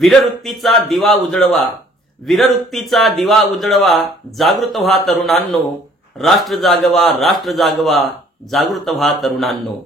वीरवृत्तीचा दिवा उजळवा, वीरवृत्तीचा दिवा उजळवा, जागृत व्हा तरुणांनो, राष्ट्र जागवा, राष्ट्र जागवा, जागृत व्हा तरुणांनो।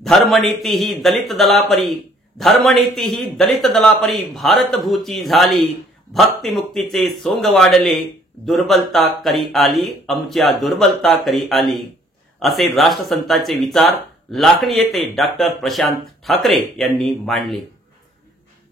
धर्मनीती ही दलित दलापरी, धर्मनीती ही दलित दलापरी, भारतभूची झाली, भक्तिमुक्तीचे सोंग वाढले, दुर्बलता करी आली, आमच्या दुर्बलता करी आली, असे राष्ट्रसंतांचे विचार लाखणी येथे डॉक्टर प्रशांत ठाकरे यांनी मांडले।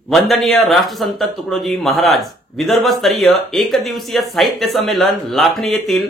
वंदनीय राष्ट्रसंत तुकडोजी महाराज विदर्भस्तरीय एक दिवसीय साहित्य संमेलन लाखणी येथील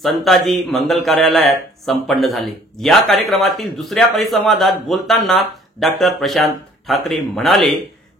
संताजी मंगल कार्यालयात संपन्न झाले। या कार्यक्रमातील दुसऱ्या परिसंवादात बोलताना डॉक्टर प्रशांत ठाकरे म्हणाले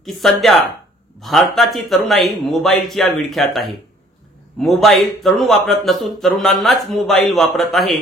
की सध्या भारताची तरुणाई मोबाईलच्या विळख्यात आहे। मोबाईल तरुण वापरत नसून तरुणांनाच मोबाईल वापरत आहे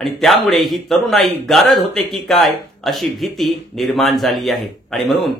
आणि त्यामुळे ही तरुणाई गारद होते की काय अशी भीती निर्माण झाली आहे आणि म्हणून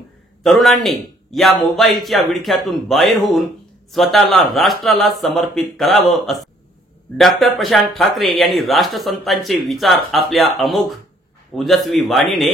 तरुणांनी या मोबाईलच्या विळख्यातून बाहेर होऊन स्वतःला राष्ट्राला समर्पित करावं असं डॉक्टर प्रशांत ठाकरे यांनी राष्ट्रसंतांचे विचार आपल्या अमोघ ओजस्वी वाणीने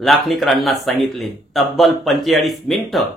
लाखणीकरांना सांगितले। तब्बल 45 मिनिटं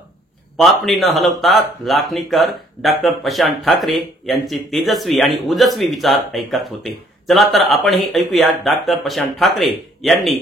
पापणी न हलवता लाखणीकर डॉक्टर प्रशांत ठाकरे यांचे तेजस्वी आणि ओजस्वी विचार ऐकत होते। चला तर आपणही ऐकूया डॉक्टर प्रशांत ठाकरे यांनी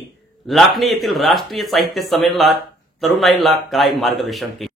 लाखणी येथील राष्ट्रीय साहित्य संमेलनात तरुणाईला काय मार्गदर्शन केले।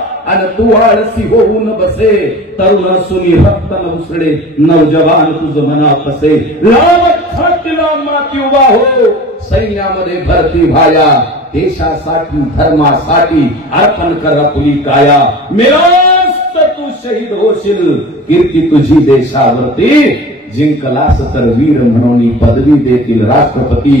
आणि तू आळसी होऊन बसे, तरुण सुनी रक्त न उसळे, नवजवान तुझ मना पसे, लावत छातीला माती उभा हो, सैन्यामध्ये भरती व्हाया, देशासाठी धर्मासाठी अर्पण कर आपली काया, मिळास तर तू शहीद होशील, कीर्ती तुझी देशावरती, जिंकलास तर वीर म्हणून पदवी देतील राष्ट्रपती,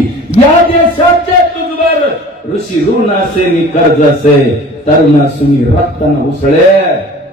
या देशाचे तुझवर ऋषी ऋण असे नि कर्ज असे, तरुण सुनी रक्त न उसळे,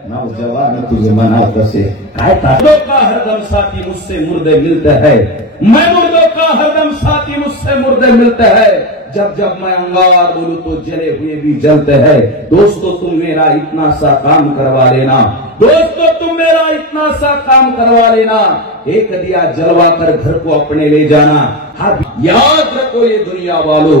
नौजवान तुझे मना कसे। काय मुर्दों का हरदम साथी मुझसे मुर्दे मिलते हैं, मैं मुर्दों का हरदम साथी मुझसे मुर्दे मिलते हैं, जब जब मैं अंगार बोलूं तो जले हुए भी जलते हैं, दोस्तों तुम मेरा इतना सा काम करवा लेना, दोस्तों तुम मेरा इतना सा काम करवा लेना, एक दिया जलवा कर घर को अपने ले जाना, हाँ याद रखो ये दुनिया वालों,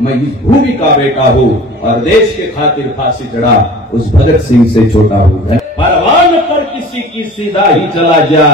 मैं इस भूमि का बेटा हूँ और देश के खातिर फांसी चढ़ा उस भगत सिंह से छोटा हूँ। परवान पर किसी की सीधा ही चला जा,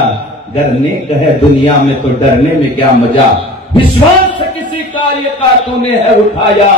डरने कहे दुनिया में तो डरने में क्या मजा, विश्वास किसी कार्य का तूने है उठाया,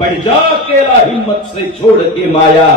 बढ़ जा अकेला हिम्मत से छोड़ के माया,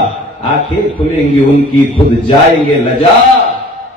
आंखें खुलेंगी उनकी खुद जाएंगे लजा,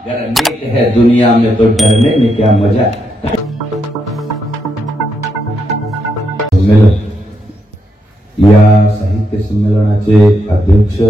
डरने कहे दुनिया में तो डरने में क्या मजा। या साहित्य संमेलनाचे अध्यक्ष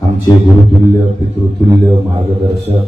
आमचे गुरुतुल्य पितृतुल्य मार्गदर्शक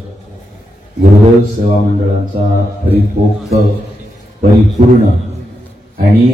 गुरुदेव सेवा मंडळाचा परिपोक्त परिपूर्ण आणि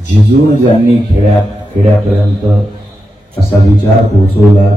झिजून ज्यांनी खेड्यापर्यंत असा विचार पोहोचवला,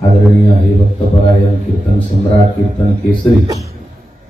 आदरणीय हरिभक्तपरायण कीर्तन सम्राट कीर्तन केसरी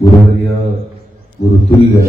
गुरुवर्य गुरुतुल्य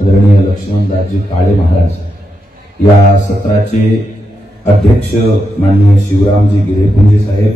आदरणीय लक्ष्मणदासजी काळे महाराज, या सत्राचे अध्यक्ष माननीय शिवरामजी गिरेपुंजे साहेब,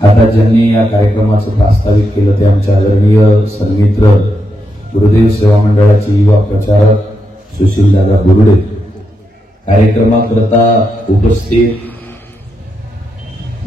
आता ज्यांनी या कार्यक्रमाचं प्रास्ताविक केलं ते आमचे आदरणीय सन्मित्र गुरुदेव सेवा मंडळाचे युवा प्रचारक सुशीलदादा बोरुडे, कार्यक्रमाकरता उपस्थित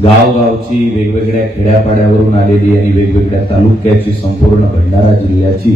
गावगावची वेगवेगळ्या खेड्यापाड्यावरून आलेली आणि वेगवेगळ्या तालुक्याची संपूर्ण भंडारा जिल्ह्याची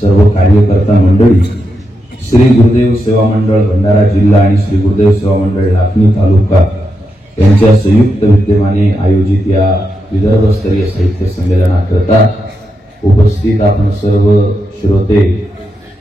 सर्व कार्यकर्ता मंडळी, श्री गुरुदेव सेवा मंडळ भंडारा जिल्हा आणि श्री गुरुदेव सेवा मंडळ लाखणी तालुका यांच्या संयुक्त विद्यमाने आयोजित या विदर्भस्तरीय साहित्य संमेलनाकरता उपस्थित आपण सर्व श्रोते,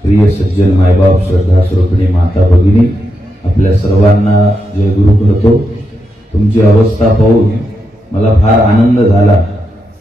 प्रिय सज्जन मायबाप, श्रद्धा स्वरूपिणी माता भगिनी, आपल्या सर्वांना जय गुरु करतो। तुमची अवस्था पाहून मला फार आनंद झाला।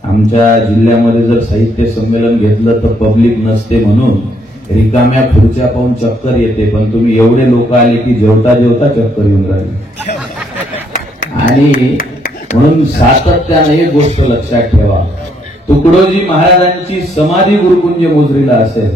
आमच्या जिल्ह्यामध्ये जर साहित्य संमेलन घेतलं तर पब्लिक नसते म्हणून रिकाम्या खुर्च्या पाहून चक्कर येते, पण तुम्ही एवढे लोक आले की जेवता जेवता चक्कर येऊन राहिली। आणि म्हणून सातत्याने एक गोष्ट लक्षात ठेवा, तुकडोजी महाराजांची समाधी गुरुकुंज मोजरीला असेल।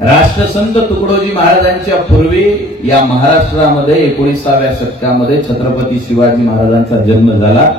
राष्ट्रसंत तुकडोजी महाराजांच्या पूर्वी या महाराष्ट्रामध्ये 19व्या शतकामध्ये छत्रपती शिवाजी महाराजांचा जन्म झाला।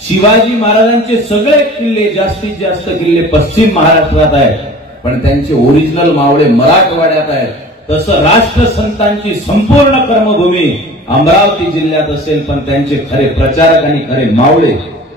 शिवाजी महाराजांचे सगळे किल्ले, जास्तीत जास्त किल्ले पश्चिम महाराष्ट्रात आहेत, पण त्यांचे ओरिजिनल मावळे मराठवाड्यात आहेत। तसं राष्ट्रसंतांची संपूर्ण कर्मभूमी अमरावती जिल्ह्यात असेल, पण त्यांचे खरे प्रचारक आणि खरे मावळे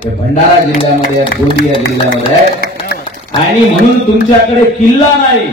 हे भंडारा जिल्ह्यामध्ये आहेत, गोंदिया जिल्ह्यामध्ये आहेत. आणि म्हणून तुमच्याकडे किल्ला नाही,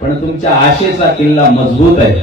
पण तुमच्या आशेचा किल्ला मजबूत आहे.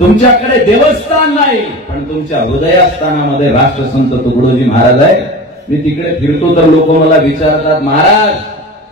तुमच्याकडे देवस्थान नाही, पण तुमच्या हृदयस्थानामध्ये राष्ट्रसंत तुकडोजी महाराज आहे. मी तिकडे फिरतो तर लोक मला विचारतात, महाराज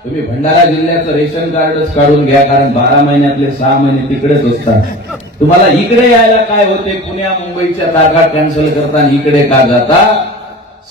तुम्ही भंडारा जिल्ह्याचं रेशन कार्डच काढून घ्या, कारण 12 महिन्यातले 6 महिने तिकडेच असतात. तुम्हाला इकडे यायला काय होते, पुण्या मुंबईच्या तारखा कॅन्सल करता इकडे का जाता.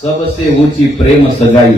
सबसे ऊंची प्रेम सगाई,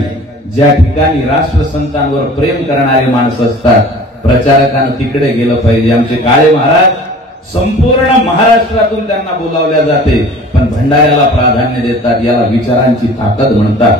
ज्या ठिकाणी राष्ट्रसंतांवर प्रेम करणारे माणसं असतात, प्रचारकानं तिकडे गेलं पाहिजे. आमचे काळे महाराज संपूर्ण महाराष्ट्रातून त्यांना बोलावल्या जाते, पण भंडाऱ्याला प्राधान्य देतात. याला विचारांची ताकद म्हणतात.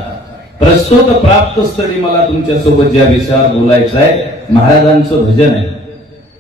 प्रस्तुत प्राप्त स्थळी मला तुमच्यासोबत ज्या विषयावर बोलायचं आहे, महाराजांचं भजन आहे.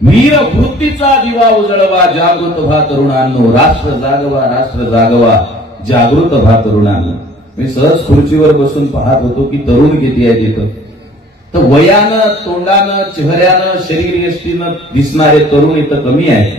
वीर वृत्तीचा दिवा उजळवा, जागृत व्हा तरुणांनो, राष्ट्र जागवा, राष्ट्र जागवा, जागृत व्हा तरुणांनो. मी सहज खुर्चीवर बसून पाहत होतो की तरुण किती आहे तिथं. तर वयानं, तोंडानं, चेहऱ्यानं, शरीर यष्टीनं दिसणारे तरुण इथं कमी आहे,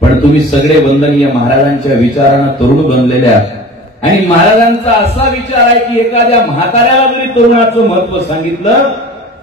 पण तुम्ही सगळे वंदनीय महाराजांच्या विचारानं तरुण बनलेल्या. आणि महाराजांचा असा विचार आहे की एखाद्या म्हाताऱ्याला जरी तरुणाचं महत्व सांगितलं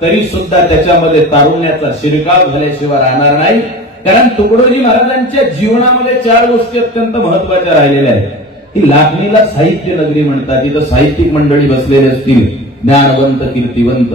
तरी सुद्धा त्याच्यामध्ये तारुण्याचा शिरकाव झाल्याशिवाय राहणार नाही. कारण तुकडोजी महाराजांच्या जीवनामध्ये 4 गोष्टी अत्यंत महत्वाच्या राहिलेल्या आहेत. ती लाखणीला साहित्य नगरी म्हणतात. तिथं साहित्यिक मंडळी बसलेले असतील, ज्ञानवंत, कीर्तिवंत.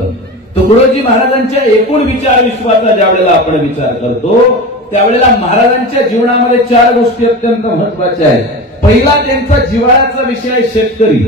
तुकडोजी महाराजांच्या एकूण विचार विश्वाचा ज्यावेळेला आपण विचार करतो त्यावेळेला महाराजांच्या जीवनामध्ये 4 गोष्टी अत्यंत महत्वाच्या आहेत. पहिला त्यांचा जिव्हाळ्याचा विषय आहे शेतकरी.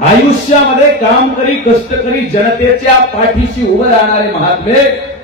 आयुष्यामध्ये काम करी, कष्टकरी, जनतेच्या पाठीशी उभं राहणारे महात्मे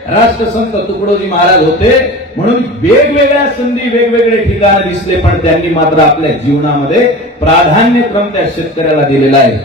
राष्ट्रसंत तुकडोजी महाराज होते. म्हणून वेगवेगळ्या संधी, वेगवेगळे ठिकाण दिसले, पण त्यांनी मात्र आपल्या जीवनामध्ये प्राधान्यक्रम त्या शेतकऱ्याला दिलेला आहे.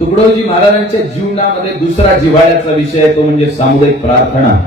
तुकडोजी महाराजांच्या जीवनामध्ये दुसरा जिव्हाळ्याचा विषय आहे, तो म्हणजे सामुदायिक प्रार्थना.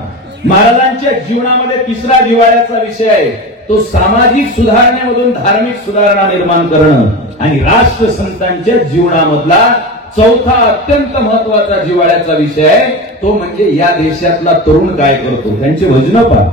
महाराजांच्या जीवनामध्ये तिसरा जिव्हाळ्याचा विषय आहे, तो सामाजिक सुधारणेमधून धार्मिक सुधारणा निर्माण करणं. आणि राष्ट्रसंतांच्या जीवनामधला चौथा अत्यंत महत्वाचा जिव्हाळ्याचा विषय आहे, तो म्हणजे या देशातला तरुण काय करतो. त्यांचे भजनं पहा.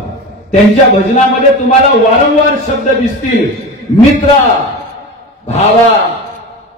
त्यांच्या भजनामध्ये तुम्हाला वारंवार शब्द दिसतील, मित्रा, भावा.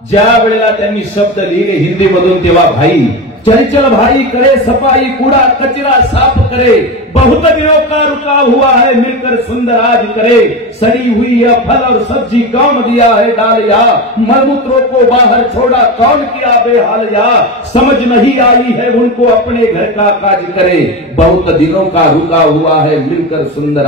ज्या वेळेला त्यांनी शब्द लिहिले हिंदीमधून तेव्हा भाई, चल चल भाई करे सफाई, कूड़ा कचरा साफ करे, बहुत दिनों का रुका हुआ है मिलकर सुंदर आज करे, सड़ी हुई यह फल और सब्जी कौन दिया है डाल या, मलमूत्रों को बाहर छोड़ा कौन किया बेहाल या, समझ नहीं आई है उनको अपने घर का काज करे, बहुत दिनों का रुका हुआ है मिलकर सुंदर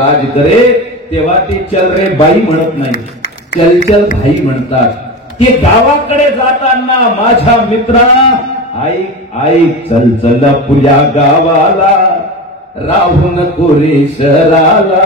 आज करे. तेव्हा ते चल रे बाई म्हणत नाही, चल चल भाई म्हणतात. ते गावाकडे जाताना माझ्या मित्रा, ऐक ऐक, चल चल पुऱ्या गावाला, राहू नको रे शहराला,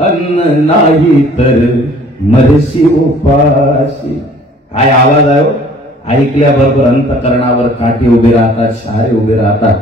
अन्न नाही तर मरशी उपाशी. काय आवाज आहे हो. ऐकल्याबरोबर अंतकरणावर काटे उभे राहतात, शहारे उभे राहतात.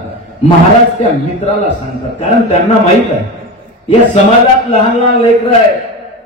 महाराज त्या मित्राला सांगतात, कारण त्यांना माहित आहे या समाजात लहान लहान लेकरं आहे,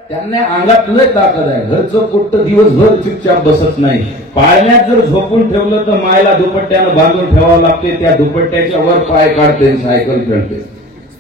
त्यांना अंगात लय ताकद आहे. घरचं कुट्ट दिवसभर चुपचाप बसत नाही. पाळण्यात जर झोपून ठेवलं तर मायला दुपट्ट्यानं बांधून ठेवावं लागते. त्या दुपट्ट्याच्या वर पाय काढते, सायकल खेळते.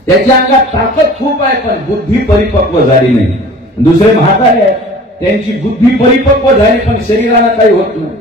त्याच्या अंगात ताकद खूप आहे, पण बुद्धी परिपक्व झाली नाही. दुसरे म्हातारे आहेत, त्यांची बुद्धी परिपक्व झाली, पण शरीराला काही होत नाही.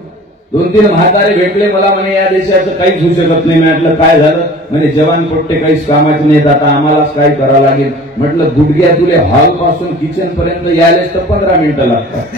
2-3 म्हातारे भेटले मला, म्हणे या देशाचं काहीच होऊ शकत नाही. म्हटलं काय झालं. म्हणजे जवान पोट्टे काहीच कामाचे नाहीत, आता आम्हालाच काय करावं लागेल. म्हटलं गुडघ्या तुले हॉल पासून किचन पर्यंत यायलाच तर 15 मिनिटं लागतात.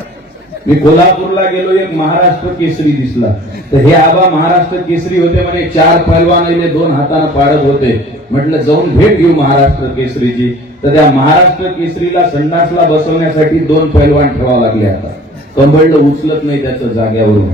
मी कोल्हापूरला गेलो, एक महाराष्ट्र केसरी दिसला. तर हे आबा महाराष्ट्र केसरी होते म्हणे, 4 पैलवानाने 2 हाताने पाडत होते. म्हटलं जाऊन भेट घेऊ महाराष्ट्र केसरीची. तर त्या महाराष्ट्र केसरीला संडासला बसवण्यासाठी 2 पैलवान ठेवावं लागले. आता कंबळलं उचलत नाही त्याचं जाग्यावरून.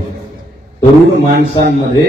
तरुण माणसांमध्ये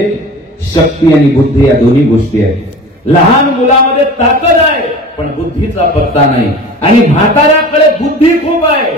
शक्ती आणि बुद्धी या दोन्ही गोष्टी आहेत. लहान मुलामध्ये ताकद आहे, पण बुद्धीचा पत्ता नाही. आणि म्हाताऱ्याकडे बुद्धी खूप आहे,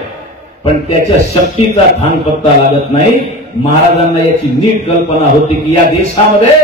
पण त्याच्या शक्तीचा थान पत्ता लागत नाही. महाराजांना याची नीट कल्पना होती की या देशामध्ये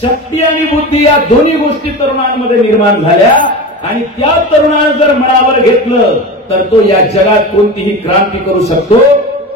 शक्ती आणि बुद्धी या दोन्ही गोष्टी तरुणांमध्ये निर्माण झाल्या, आणि त्या तरुणानं जर मनावर घेतलं तर तो या जगात कोणतीही क्रांती करू शकतो.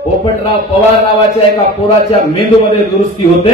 पोपटराव पवार नावाच्या एका पोराच्या मेंदूमध्ये दुरुस्ती होते.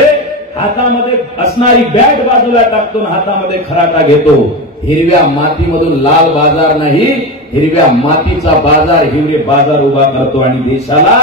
हातामध्ये असणारी बॅट बाजूला टाकतो, हातामध्ये खराटा घेतो. हिरव्या मातीमधून लाल बाजार नाही, हिरव्या मातीचा बाजार, हिवरे बाजार उभा करतो आणि देशाला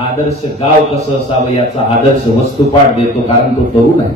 आदर्श गाव कसं असावं याचा आदर्श वस्तुपाठ देतो, कारण तो तरुण आहे.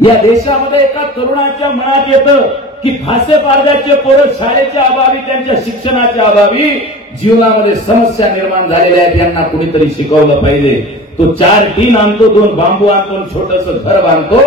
या देशामध्ये एका तरुणाच्या मनात येतं की फासे पारद्याचे पोरं शाळेच्या अभावी, त्यांच्या शिक्षणाच्या अभावी जीवनामध्ये समस्या निर्माण झालेल्या आहेत, यांना कुणीतरी शिकवलं पाहिजे. तो 4 टीन आणतो, 2 बांबू आणतो, छोटस घर बांधतो.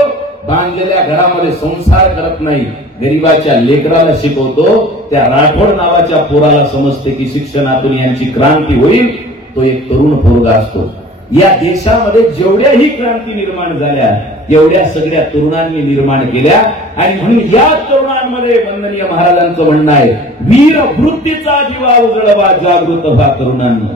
बांधलेल्या घरामध्ये संसार करत नाही, गरीबाच्या लेकराला शिकवतो. त्या राठोड नावाच्या पोराला समजते की शिक्षणातून यांची क्रांती होईल. तो एक तरुण पोरगा असतो. या देशामध्ये जेवढ्याही क्रांती निर्माण झाल्या एवढ्या सगळ्या तरुणांनी निर्माण केल्या. आणि म्हणून या तरुणांमध्ये वंदनीय महाराजांचं म्हणणं आहे, वीर वृत्तीचा दिवा उजळवा जागृत व्हा तरुणांनो.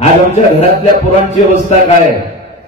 आज आमच्या घरातल्या पोरांची अवस्था काय आहे?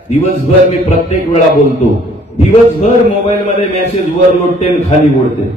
दिवसभर मी प्रत्येक वेळा बोलतो, दिवसभर मोबाईलमध्ये मेसेज वर लोटते खाली ओढते.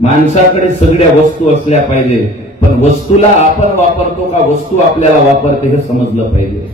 माणसाकडे सगळ्या वस्तू असल्या पाहिजे, पण वस्तूला आपण वापरतो का वस्तू आपल्याला वापरते हे समजलं पाहिजे.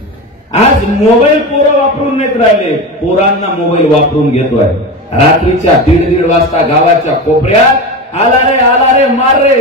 आज मोबाईल पोरं वापरून नाहीत राहिले, पोरांना मोबाईल वापरून घेतोय. रात्रीच्या 1:30 वाजता गावाच्या कोपऱ्यात आला रे मार रे,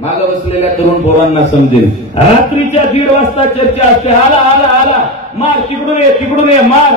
मागं बसलेल्या तरुण पोरांना समजेल. रात्रीच्या 1:30 वाजता चर्चा असते, आला मार, तिकडून ये मार.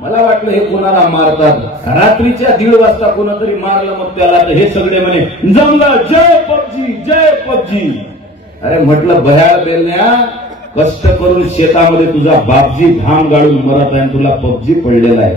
मला वाटलं हे कोणाला मारतात. रात्रीच्या 1:30 वाजता कोणतरी मारलं, मग त्याला तर हे सगळे म्हणे जमलं, जय पबजी जय पबजी. अरे म्हटलं भयाळ बेलण्या, कष्ट करून शेतामध्ये तुझा बापजी घाम गाळून मरत आहे, तुला पबजी पडलेला आहे.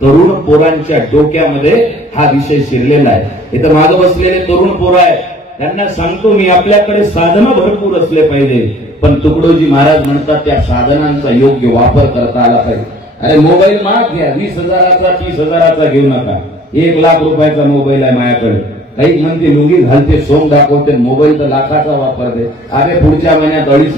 तरुण पोरांच्या डोक्यामध्ये हा विषय शिरलेला आहे. इथं मागं बसलेले तरुण पोरं आहेत, त्यांना सांगतो मी, आपल्याकडे साधनं भरपूर असले पाहिजे, पण तुकडोजी महाराज म्हणतात त्या साधनांचा योग्य वापर करता आला पाहिजे. अरे मोबाईल महाग घ्या, 20,000चा 30,000चा घेऊ नका. 1,00,000 रुपयाचा मोबाईल आहे माझ्याकडे. काही म्हणते लुंगी घालते, सोंग दाखवते, मोबाईल तर लाखाचा वापरते. अरे पुढच्या महिन्यात 2.5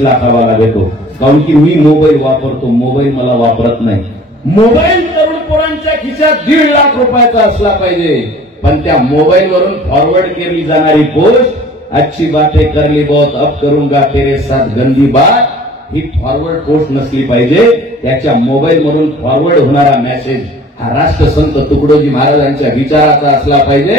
लाखावाला देतो, कारण की मी मोबाईल वापरतो, मोबाईल मला वापरत नाही. मोबाईल तरुण पोरांच्या खिशात 1.5 लाख रुपयाचा असला पाहिजे, पण त्या मोबाईल वरून फॉरवर्ड केली जाणारी पोस्ट, अच्छी बातें कर ली बहुत, अब करूंगा तेरे साथ गंदी बात, ही फॉरवर्ड पोस्ट नसली पाहिजे. त्याच्या मोबाईल मधून फॉरवर्ड होणारा मेसेज हा राष्ट्रसंत तुकडोजी महाराजांच्या विचाराचा असला पाहिजे.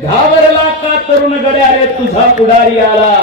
घाबरला का तरुण गड्या रे, तुझा पुढारी आला.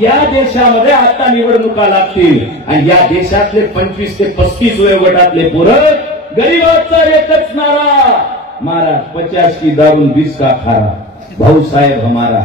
या देशामध्ये आता निवडणुका लागतील आणि या देशातले 25 ते 35 वयोगटातले पोरं गरीबाचा एकच नारा, महाराज 50 की दारू 20 का खारा, भाऊसाहेब हमारा.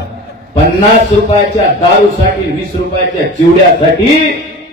50 रुपयाच्या दारूसाठी, 20 रुपयाच्या चिवड्यासाठी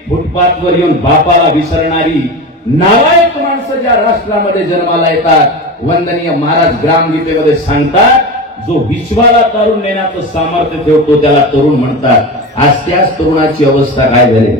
फुटपाथवर येऊन बापाला विसरणारी नालायक माणसं ज्या राष्ट्रामध्ये जन्माला येतात, वंदनीय महाराज ग्रामगीतेमध्ये सांगतात, जो विश्वाला तारून नेण्याचं सामर्थ्य ठेवतो त्याला तरुण म्हणतात. आज त्याच तरुणाची अवस्था काय झाली?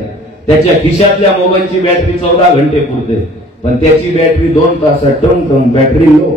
त्याच्या खिशातल्या मोबाईलची बॅटरी 14 घंटे पुरते, पण त्याची बॅटरी 2 तासात टम बॅटरी लो.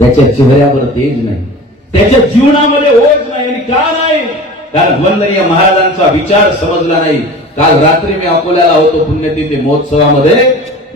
त्याच्या चेहऱ्यावर तेज नाही, त्याच्या जीवनामध्ये ओज नाही. आणि का नाही? कारण वंदनीय महाराजांचा विचार समजला नाही. काल रात्री मी अकोल्याला होतो पुण्यतिथी महोत्सवामध्ये.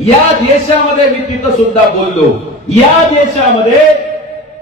या देशामध्ये मी तिथं सुद्धा बोललो, या देशामध्ये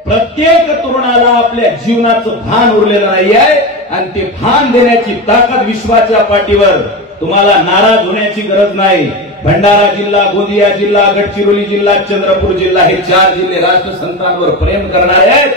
प्रत्येक तरुणाला आपल्या जीवनाचं भान उरलेलं नाही आहे आणि ते भान देण्याची ताकद विश्वाच्या पाठीवर. तुम्हाला नाराज होण्याची गरज नाही. भंडारा जिल्हा, गोंदिया जिल्हा, गडचिरोली जिल्हा, चंद्रपूर जिल्हा हे 4 जिल्हे राष्ट्रसंतांवर प्रेम करणारे आहेत.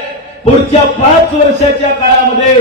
पुढच्या 5 वर्षाच्या काळामध्ये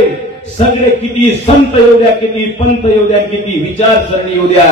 सगळे किती संत येऊ द्या, किती पंत येऊ द्या, किती विचारसरणी येऊ द्या,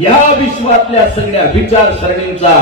या विश्वातल्या सगळ्या विचारसरणींचा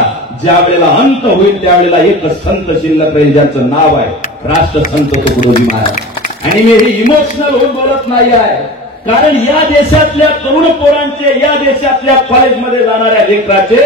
ज्या वेळेला अंत होईल त्यावेळेला एकच संत शिल्लक राहील, ज्याचं नाव आहे राष्ट्रसंत तुकडोजी महाराज. आणि मी हे इमोशनल होऊन बोलत नाही आहे, कारण या देशातल्या तरुण पोरांचे, या देशातल्या कॉलेजमध्ये जाणाऱ्या लेकराचे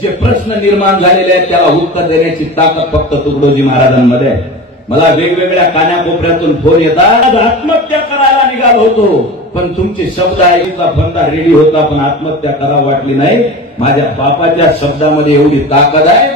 जे प्रश्न निर्माण झालेले आहेत त्याला उत्तर देण्याची ताकद फक्त तुकडोजी महाराजांमध्ये आहे. मला वेगवेगळ्या कानाकोपऱ्यातून फोन येतात, आत्महत्या करायला निघालो होतो, पण तुमचे शब्द ऐकायचा फंदा रेडी होता, पण आत्महत्या करावं वाटली नाही. माझ्या बापाच्या शब्दामध्ये एवढी ताकद आहे.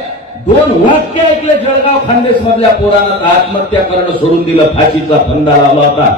2 वाक्य ऐकले जळगाव खानदेश मधल्या पोरानं आत्महत्या करणं सोडून दिलं, फाशीचा फंदा लावला होता.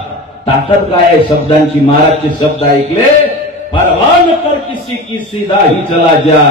ताकद काय आहे शब्दांची? महाराजचे शब्द ऐकले, परवाह न कर किसी की सीधा ही चला जा,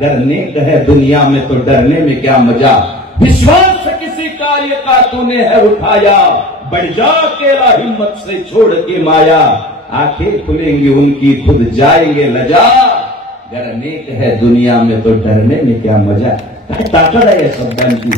डरने का है दुनिया में तो डरने में क्या मजा, विश्वास किसी कार्य का तूने है उठाया, बढ़ जा अकेला हिम्मत से छोड़ के माया, आंखें खुलेंगी उनकी खुद जाएंगे लजा, डरने का है दुनिया में तो डरने में क्या मजा. काय ताकद आहे या शब्दांची.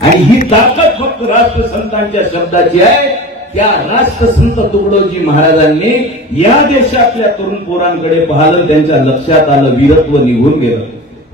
आणि ही ताकद फक्त राष्ट्रसंतांच्या शब्दाची आहे. त्या राष्ट्रसंत तुकडोजी महाराजांनी या देशातल्या तरुण पोरांकडे पाहिलं, त्यांच्या लक्षात आलं वीरत्व निघून गेलं.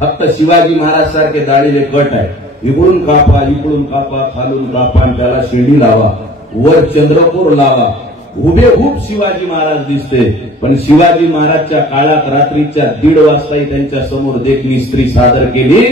फक्त शिवाजी महाराज सारखे दाढीले कट आहे, इकडून कापा खालून कापा आणि त्याला शिडी लावा, वर चंद्रपूर लावा, हुबेहूब शिवाजी महाराज दिसते. पण शिवाजी महाराजच्या काळात रात्रीच्या 1:30 वाजताही त्यांच्या समोर देखणी स्त्री सादर केली.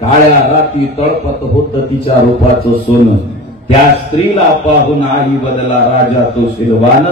काळ्या रात्री तळपत होत तिच्या रूपाचं सोनं, त्या स्त्रीला पाहून आई बदला राजा तो शिलवान,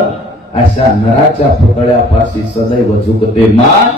अशा नराच्या पुतळ्यापाशी सदैव झुकते मान.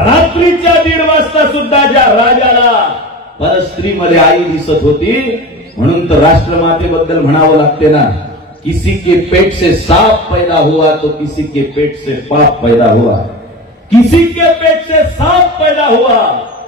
रात्रीच्या 1:30 वाजता सुद्धा ज्या राजाला परस्त्रीमध्ये आई दिसत होती, म्हणून तर राष्ट्रमातेबद्दल म्हणावं लागते ना, किसी के पेट से सांप पैदा हुआ तो किसी के पेट से पाप पैदा हुआ, किसी के पेट से सांप पैदा हुआ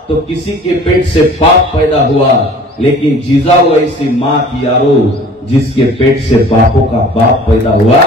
तो किसी के पेट से पाप पैदा हुआ, लेकिन जिजाऊ ऐसी मां की यारो जिसके पेट से पापों का बाप पैदा हुआ.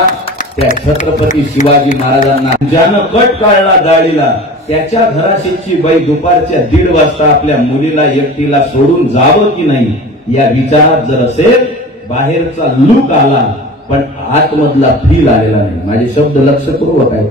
त्या छत्रपती शिवाजी महाराजांना ज्यानं कट काढला दाढीला, त्याच्या घराशीची बाई दुपारच्या 1:30 वाजता आपल्या मुलीला एकटीला सोडून जावं की नाही या विचारात जर असेल, बाहेरचा लूक आला पण आतमधला फील आलेला नाही. माझे शब्द लक्षपूर्वक आहेत.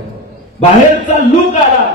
बाहेरचा लूक आला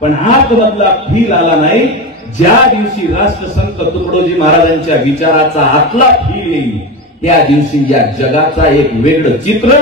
पण आतमधला फील आला नाही. ज्या दिवशी राष्ट्रसंत तुकडोजी महाराजांच्या विचाराचा आतला फील येईल, त्या दिवशी या जगाचा एक वेगळं चित्र,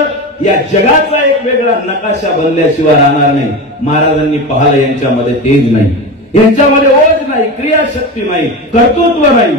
या जगाचा एक वेगळा नकाशा बनल्याशिवाय राहणार नाही. महाराजांनी पाहिलं यांच्यामध्ये तेज नाही, यांच्यामध्ये ओज नाही, क्रियाशक्ती नाही, कर्तृत्व नाही.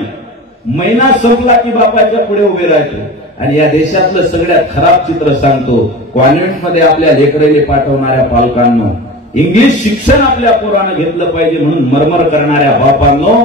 महिना संपला की बापाच्या पुढे उभे राहतो. आणि या देशातलं सगळ्यात खराब चित्र सांगतो, कॉन्व्हेंटमध्ये आपल्या लेकरेले पाठवणाऱ्या पालकांनो, इंग्लिश शिक्षण आपल्या पोरानं घेतलं पाहिजे म्हणून मरमर करणाऱ्या बापांनो,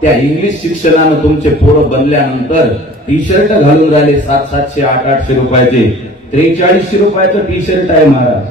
त्या इंग्लिश शिक्षणानं तुमचे पोरं बनल्यानंतर टी शर्ट घालून राहिले 700, 800 रुपयाचे. 4300 रुपयाचं टी शर्ट आहे महाराज.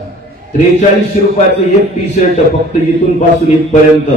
4300 रुपयाचं एक टी शर्ट, फक्त इथून पासून इथपर्यंत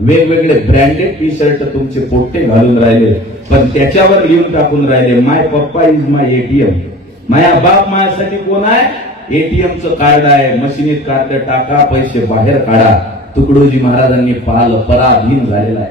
वेगवेगळे ब्रँडेड टी शर्ट तुमचे पोट्टे घालून राहिले. पण त्याच्यावर लिहून टाकून राहिले, माय पप्पा इज माय एटीएम. माया बाप माझ्यासाठी कोण आहे? एटीएमचं कार्ड आहे, मशिनीत कार्ड टाका, पैसे बाहेर काढा. तुकडोजी महाराजांनी पाहिलं, पराधीन झालेला आहे,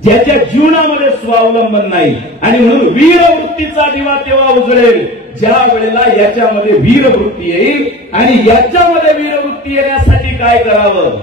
ज्याच्या जीवनामध्ये स्वावलंबन नाही. आणि म्हणून वीरवृत्तीचा दिवा तेव्हा उजळेल ज्या वेळेला याच्यामध्ये वीरवृत्ती येईल. आणि याच्यामध्ये वीरवृत्ती येण्यासाठी काय करावं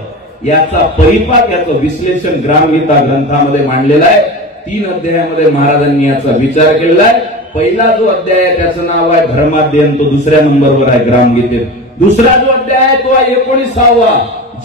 याचा परिपाक, याचं विश्लेषण ग्रामगीता ग्रंथामध्ये मांडलेलं आहे. 3 अध्यायामध्ये महाराजांनी याचा विचार केलेला आहे. पहिला जो अध्याय आहे त्याचं नाव आहे धर्माध्ययन, तो 2ऱ्या नंबरवर आहे ग्रामगीतेत. दुसरा जो अध्याय आहे तो आहे 19वा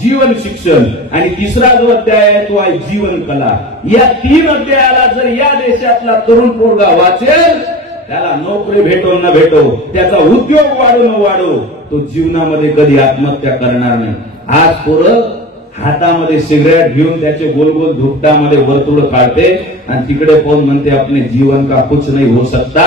जीवन शिक्षण, आणि तिसरा जो अध्याय आहे तो आहे जीवन कला. या 3 अध्यायाला जर या देशातला तरुण पोरगा वाचेल, त्याला नोकरी भेटो न भेटो, त्याचा उद्योग वाढो न वाढो, तो जीवनामध्ये कधी आत्महत्या करणार नाही. आज पोरं हातामध्ये सिगरेट घेऊन त्याचे गोल गोल धुपटामध्ये वर्तुळ काढते आणि तिकडे पाहून म्हणते अपने जीवन का कुछ नहीं हो सकता.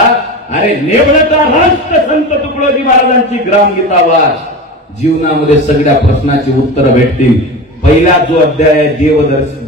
अरे नेवळता राष्ट्रसंत तुकडोजी महाराजांची ग्रामगीता वाच, जीवनामध्ये सगळ्या प्रश्नाची उत्तरं भेटतील. पहिला जो अध्याय आहे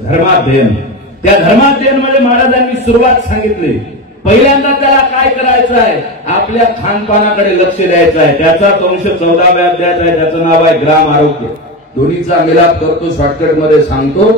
धर्माध्ययन, त्या धर्माध्ययन मध्ये महाराजांनी सुरुवात सांगितली. पहिल्यांदा त्याला काय करायचं आहे, आपल्या खानपानाकडे लक्ष द्यायचं आहे. त्याचा 14व्या अध्याय आहे, त्याचं नाव आहे ग्राम आरोग्य. दोन्हीचा मिलाप करतो, शॉर्टकट मध्ये सांगतो.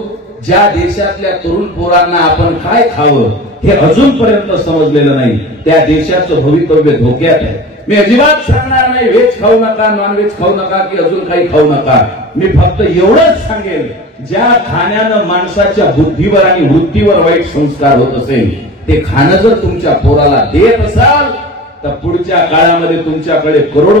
ज्या देशातल्या तरुण पोरांना आपण काय खावं हे अजूनपर्यंत समजलेलं नाही, त्या देशाचं भवितव्य धोक्यात आहे. मी अजिबात सांगणार नाही व्हेज खाऊ नका, नॉनव्हेज खाऊ नका की अजून काही खाऊ नका. मी फक्त एवढंच सांगेल, ज्या खाण्यानं माणसाच्या बुद्धीवर आणि वृत्तीवर वाईट संस्कार होत असेल, ते खाणं जर तुमच्या पोराला देत असाल तर पुढच्या काळामध्ये तुमच्याकडे करोडो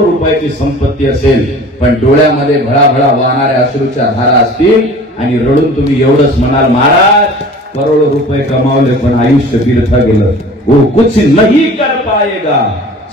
रुपयाची संपत्ती असेल, पण डोळ्यामध्ये भळाभळा वाहणाऱ्या अश्रूच्या धारा असतील आणि रडून तुम्ही एवढंच म्हणाल, महाराज करोडो रुपये कमावले पण आयुष्य बिरथा गेलं, वो कुछ नहीं कर पाएगा,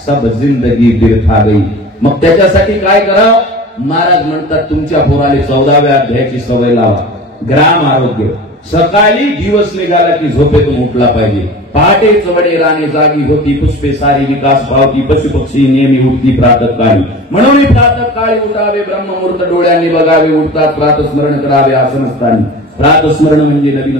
सब जिंदगी बिरथा गई. मग त्याच्यासाठी काय करावं? महाराज म्हणतात तुमच्या पोराला 14व्या अध्यायाची सवय लावा. ग्राम आरोग्य. सकाळी दिवस निघाला की झोपेतून उठला पाहिजे. पहाटे चवडे राणे जागी होती, पुष्पे सारी विकास पावती, पशुपक्षी नेहमी उठती प्रातःकाळी. म्हणून प्रातःकाळी उठावे, ब्रह्ममुहूर्त डोळ्यांनी बघावे, उठतात प्रातस्मरण करावे आसनस्थानी. प्रातस्मरण म्हणजे नवीन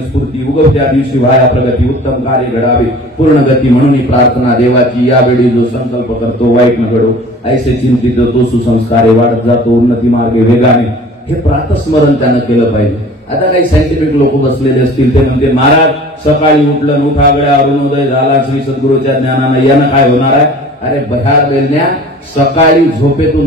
स्फूर्ती, उगवत्या दिवशी व्हाया प्रगती, उत्तम कार्य घडावे पूर्ण गती. म्हणून प्रार्थना देवाची, यावेळी जो संकल्प करतो वाईट न घडो, ऐसे चिंतित तो सुसंस्कारे वाढत जातो उन्नती मार्गे वेगाने. हे प्रातस्मरण त्यानं केलं पाहिजे. आता काही सायंटिफिक लोक बसलेले असतील, ते म्हणते महाराज सकाळी उठलं, उठागड्या अरुणोदय झाला, श्री सद्गुरूच्या ज्ञानानं, यानं काय होणार आहे? अरे बह्याळ बेलण्या, सकाळी झोपेतून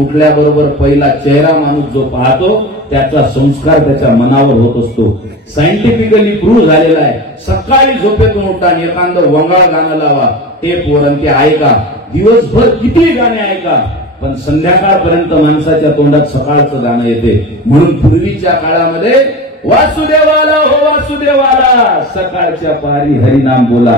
उठल्याबरोबर पहिला चेहरा माणूस जो पाहतो त्याचा संस्कार त्याच्या मनावर होत असतो. सायंटिफिकली प्रूव्ह झालेला आहे. सकाळी झोपेतून उठा आणि एखादं वंगाळ गाणं लावा, टेपवर आणि ते ऐका, दिवसभर किती गाणे ऐका, पण संध्याकाळपर्यंत माणसाच्या तोंडात सकाळचं गाणं येते. म्हणून पूर्वीच्या काळामध्ये वासुदेवाला हो वासुदेवाला, सकाळच्या पारी हरिनाम बोला,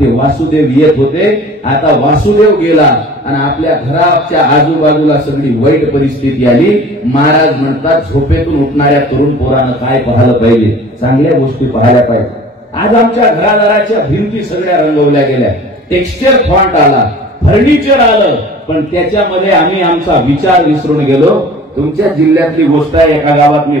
ते वासुदेव येत होते. आता वासुदेव गेला आणि आपल्या घराच्या आजूबाजूला सगळी वाईट परिस्थिती आली. महाराज म्हणतात झोपेतून उठणाऱ्या तरुण पोरानं काय पाहिलं पाहिजे, चांगल्या गोष्टी पाहायला पाहिजे. आज आमच्या घरादाराच्या भिंती सगळ्या रंगवल्या गेल्या, टेक्स्चर फॉन्ट आला, फर्निचर आलं, पण त्याच्यामध्ये आम्ही आमचा विचार विसरून गेलो. तुमच्या जिल्ह्यातली गोष्ट आहे, एका गावात मी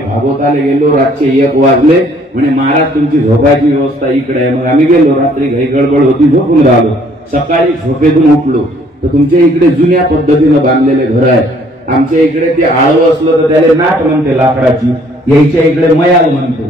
भागवताला गेलो, रातचे 1 वाजले, म्हणे महाराज तुमची झोपायची व्यवस्था इकडे आहे. मग आम्ही गेलो, रात्री घाई गडबड होती, झोपून राहिलो. सकाळी झोपेतून उठलो तर तुमच्या इकडे जुन्या पद्धतीनं बांधलेले घर आहे. आमच्या इकडे ते आळवं असलं तर त्याला नाट म्हणते लाकडाची, यायच्या इकडे मयाल म्हणते.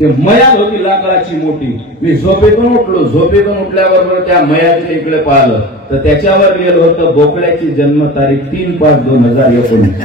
ते मयाल होती लाकडाची मोठी. मी झोपेतून उठलो, झोपेतून उठल्याबरोबर त्या मयाच्या इकडे पाहिलं तर त्याच्यावर लिहिलं होतं बोकड्याची जन्मतारीख 3/5/2019.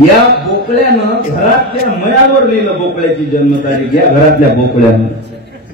या बोकड्यानं घरातल्या मयावर लिहिलं बोकड्याची जन्मतारीख. या घरातल्या बोकड्यानं,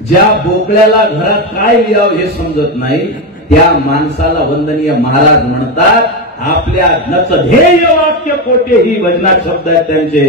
ज्या बोकड्याला घरात काय लिहावं हे समजत नाही, त्या माणसाला वंदनीय महाराज म्हणतात. आपल्या नचध्येय वाक्य कोठेही वजनात शब्द आहेत त्यांचे.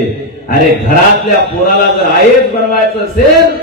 अरे घरातल्या पोराला जर आयएस बनवायचं असेल,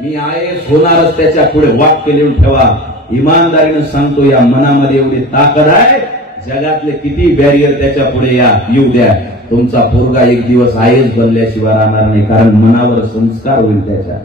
मी आयएस होणारच, त्याच्या पुढे वाक्य लिहून ठेवा. इमानदारीनं सांगतो, या मनामध्ये एवढी ताकद आहे, जगातले किती बॅरियर त्याच्या पुढे येऊ द्या, तुमचा पोरगा एक दिवस आयएस बनल्याशिवाय राहणार नाही, कारण मनावर संस्कार होईल त्याच्या.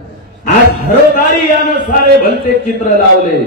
आज घरोदारी यानं सारे भलते चित्र लावले.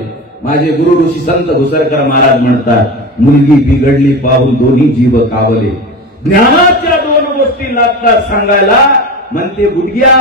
माझे गुरु ऋषी संत घुसरकर महाराज म्हणतात, मुलगी बिघडली पाहून दोन्ही जीव कावले. ज्ञानाच्या 2 गोष्टी लागतात सांगायला. म्हणते गुडग्या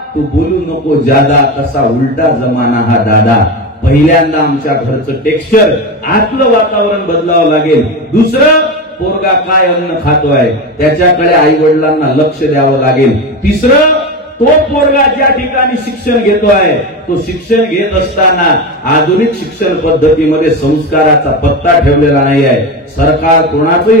तू बोलू नको जादा, कसा उलटा जमाना हा दादा. पहिल्यांदा आमच्या घरचं टेक्स्चर, आतलं वातावरण बदलावं लागेल. दुसरं, पोरगा काय अन्न खातोय त्याच्याकडे आई वडिलांना लक्ष द्यावं लागेल. तिसरं, तो पोरगा ज्या ठिकाणी शिक्षण घेतोय, तो शिक्षण घेत असताना आधुनिक शिक्षण पद्धतीमध्ये संस्काराचा पत्ता ठेवलेला नाही आहे. सरकार कोणाचंही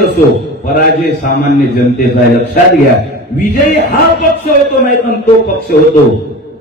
असो, पराजय सामान्य जनतेचा आहे, लक्षात घ्या. विजयी हा पक्ष होतो नाही तर तो पक्ष होतो,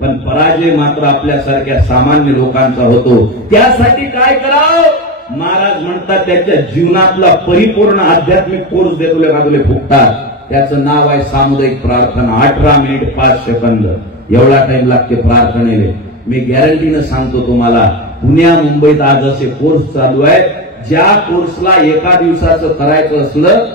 पण पराजय मात्र आपल्यासारख्या सामान्य लोकांचा होतो. त्यासाठी काय करावं, महाराज म्हणतात त्याच्या जीवनातला परिपूर्ण आध्यात्मिक कोर्स देतोले कादुले फुकतात. त्याचं नाव आहे सामुदायिक प्रार्थना. 18 मिनिट 5 सेकंद एवढा टाइम लागते प्रार्थनेले. मी गॅरंटीनं सांगतो तुम्हाला, पुण्या मुंबईत आज असे कोर्स चालू आहेत, ज्या कोर्सला एका दिवसाचं करायचं असलं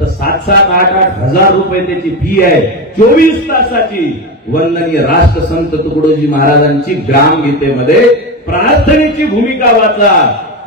तर 7-7, 8-8 हजार रुपये त्याची फी आहे. 24 तासाची. वंदनीय राष्ट्रसंत तुकडोजी महाराजांची ग्रामगीतेमध्ये प्रार्थनेची भूमिका वाचा.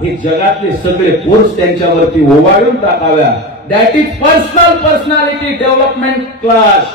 हे जगातले सगळे कोर्स त्यांच्यावरती ओवाळून टाकाव्या. That is personality development class.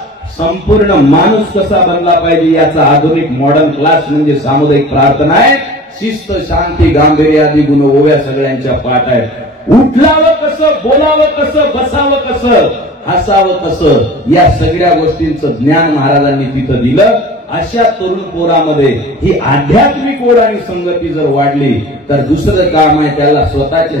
संपूर्ण माणूस कसा बनला पाहिजे याचा आधुनिक मॉडर्न क्लास म्हणजे सामुदायिक प्रार्थना आहे. शिस्त, शांती, गांभीर्य आदी गुण ओव्या सगळ्यांच्या पाठ आहेत. उठलावं कसं, बोलावं कसं, बसावं कसं, हसावं कसं, या सगळ्या गोष्टींचं ज्ञान महाराजांनी तिथं दिलं. अशा तरुण पोरामध्ये ही आध्यात्मिक ओढ आणि संगती जर वाढली तर दुसरं काम आहे, त्याला स्वतःच्या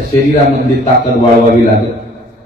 शरीरामधली ताकद वाढवावी लागेल.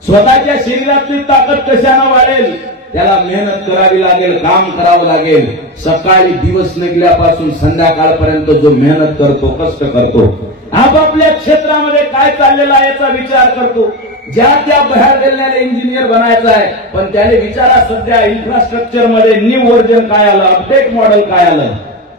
स्वतःच्या शरीरातली ताकद कशानं वाढेल, त्याला मेहनत करावी लागेल, काम करावं लागेल. सकाळी दिवस निघल्यापासून संध्याकाळपर्यंत जो मेहनत करतो, कष्ट करतो, आपापल्या क्षेत्रामध्ये काय चाललेलं आहे याचा विचार करतो. ज्या त्या बाहेर गेलेल्या इंजिनियर बनायचा आहे, पण त्याने विचारा सध्या इन्फ्रास्ट्रक्चर मध्ये न्यू व्हर्जन काय आलं, अपडेट मॉडेल काय आलं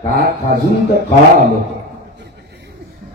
का, अजून तर काळ आलं.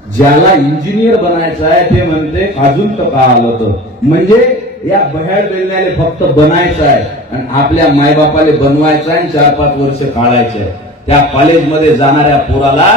ज्याला इंजिनियर बनायचं आहे ते म्हणते अजून तर का आलं. तर म्हणजे या बाहेर गेलेले फक्त बनायचं आहे आणि आपल्या मायबापाले बनवायचं आहे, 4-5 वर्ष काढायचे आहे. त्या कॉलेजमध्ये जाणाऱ्या पोराला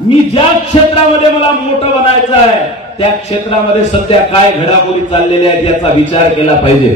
मी ज्या क्षेत्रामध्ये मला मोठं बनायचं आहे त्या क्षेत्रामध्ये सध्या काय घडामोडी चाललेल्या आहेत याचा विचार केला पाहिजे.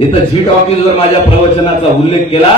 इथं झी टॉकीजवर माझ्या प्रवचनाचा उल्लेख केला.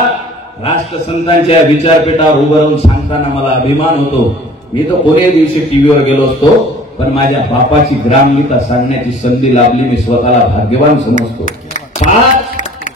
राष्ट्रसंतांच्या विचारपीठावर उभं राहून सांगताना मला अभिमान होतो. मी तर कोणत्याही दिवशी टीव्हीवर गेलो असतो, पण माझ्या बापाची ग्रामगीता सांगण्याची संधी लाभली. मी स्वतःला भाग्यवान समजतो.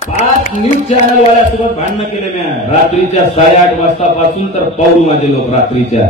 5 न्यूज चॅनल वाल्यासोबत भांडणं केले मी रात्रीच्या 8:30 वाजतापासून तर पाऊल माझे लोक रात्रीच्या.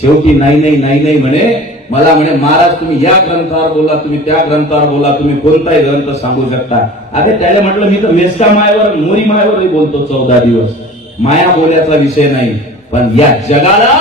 शेवटी नाही म्हणे मला म्हणे महाराज तुम्ही या ग्रंथावर बोला, तुम्ही त्या ग्रंथावर बोला, तुम्ही कोणताही ग्रंथ सांगू शकता. अरे त्याला म्हटलं मी तर मेस्टा मायवर मोरी मायवरही बोलतो 14 दिवस. माया बोलायचा विषय नाही, पण या जगाला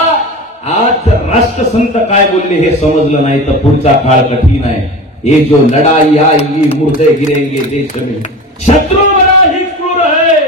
आज राष्ट्रसंत काय बोलले हे समजलं नाही तर पुढचा काळ कठीण आहे. ये जो लड़ाई आएगी मुर्दे गिरेंगे देश में, शत्रु बड़ा ही क्रूर है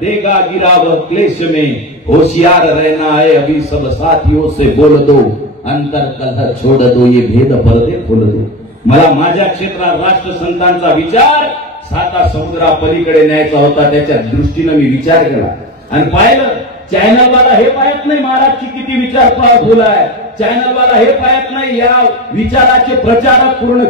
देगा गिरा वह क्लेश में, होशियार रहना है अभी सब साथियों से बोल दो, अंतर कलह छोड़ दो, ये भेद पर्दे खोल दो. मला माझ्या क्षेत्रात राष्ट्रसंतांचा विचार 7 समुद्रा पलीकडे न्यायचा होता. त्याच्या दृष्टीने मी विचार केला आणि पाहिलं चॅनलवाला हे पाहत नाही महाराजची किती विचार पावफुल आहे. चॅनलवाला हे पाहत नाही या विचाराचे प्रचारक पूर्ण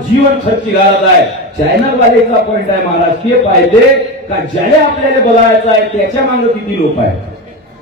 जीवन खर्ची घालत आहे. चॅनलवालेचा पॉइंट आहे महाराज ते पाहिजे का ज्याने आपल्याला बोलायचं आहे त्याच्या मागे किती लोक आहेत.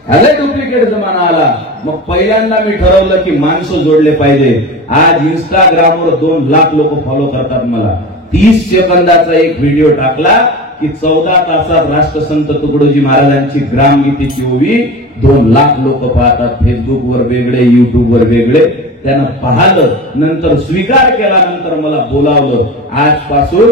अरे डुप्लिकेट जमाना आला. मग पहिल्यांदा मी ठरवलं की माणसं जोडले पाहिजे. आज इंस्टाग्रामवर 2 लाख लोक फॉलो करतात मला. 30 सेकंदाचा एक व्हिडिओ टाकला की 14 तासात राष्ट्रसंत तुकडोजी महाराजांची ग्रामगीतेची ओवी 2 लाख लोक पाहतात. फेसबुकवर वेगळे, युट्यूबवर वेगळे. त्यानं पाहिलं, नंतर स्वीकार केला, नंतर मला बोलावलं. आजपासून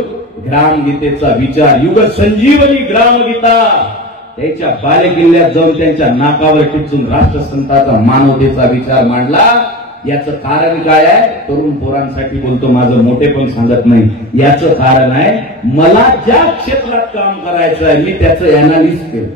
ग्रामगीतेचा विचार युग संजीवनी ग्रामगीता त्याच्या बालेकिल्ल्यात जाऊन त्यांच्या नाकावर टिचून राष्ट्रसंताचा मानवतेचा विचार मांडला. याचं कारण काय आहे? तरुण पोरांसाठी बोलतो, माझं मोठेपण सांगत नाही. याचं कारण आहे मला ज्या क्षेत्रात काम करायचं आहे मी त्याचं अनालिसिस केलं,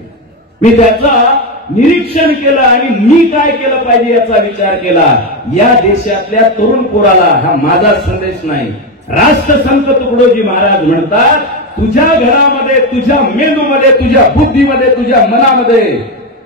मी त्याचं निरीक्षण केलं आणि मी काय केलं पाहिजे याचा विचार केला. या देशातल्या तरुण पोराला हा माझा संदेश नाही. राष्ट्रसंत तुकडोजी महाराज म्हणतात तुझ्या घरामध्ये, तुझ्या मेंदूमध्ये, तुझ्या बुद्धीमध्ये, तुझ्या मनामध्ये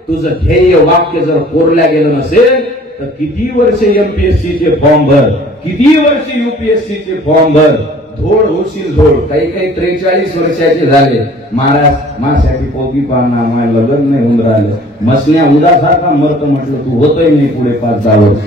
तुझं ध्येय वाक्य जर कोरल्या गेलं नसेल तर किती वर्ष एमपीएससीचे फॉर्म भर, किती वर्ष युपीएससीचे फॉर्म भर, धोड होशील धोड. काही 43 वर्षाचे झाले. महाराज माझ्यासाठी पोगी पाहणार, माझं लग्न नाही होऊन राहिलं, मसण्या उदासारखा मरत. म्हटलं तू होतही नाही पुढे 5-10 वर्ष.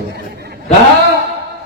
का?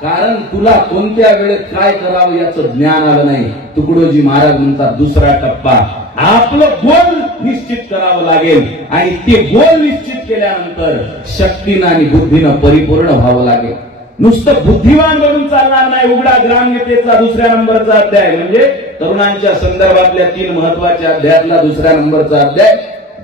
कारण तुला कोणत्या वेळेत काय करावं याचं ज्ञान आलं नाही. तुकडोजी महाराज म्हणतात दुसरा टप्पा आपलं गोल निश्चित करावं लागेल आणि ते गोल निश्चित केल्यानंतर शक्तीनं आणि बुद्धीनं परिपूर्ण व्हावं लागेल. नुसतं बुद्धिमान बनून चालणार नाही. उघडा ग्रामगीतेचा 2ऱ्या नंबरचा अध्याय म्हणजे तरुणांच्या संदर्भातल्या 3 महत्वाच्या अध्यायातला 2ऱ्या नंबरचा अध्याय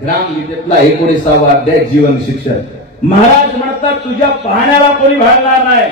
ग्रामगीतेतला 19वा अध्याय जीवन शिक्षण. महाराज म्हणतात तुझ्या पाहण्याला कोणी भागणार नाही.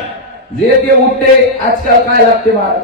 जे ते उठते. आजकाल काय लागते महाराज?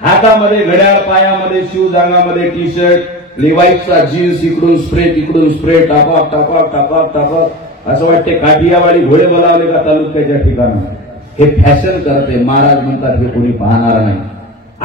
हातामध्ये घड्याळ, पायामध्ये शूज, अंगामध्ये टी शर्ट, लिवाईसचा जीन्स, इकडून स्प्रे तिकडून स्प्रे, टापाक टापाक टापाक टापाक. असं वाटते काठियावाडी घोडे बोलावले का तालुक्याच्या ठिकाणी. हे फॅशन करते. महाराज म्हणतात हे कोणी पाहणार नाही.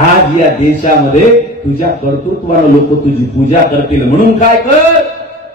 आज या देशामध्ये तुझ्या कर्तृत्वानं लोक तुझी पूजा करतील. म्हणून काय कर,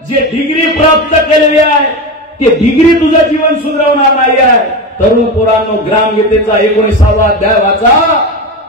जे डिग्री प्राप्त केलेली आहे ते डिग्री तुझं जीवन सुधारवणार नाही आहे. तरुण पोरांनो ग्रामगीतेचा 19वा अध्याय वाचा.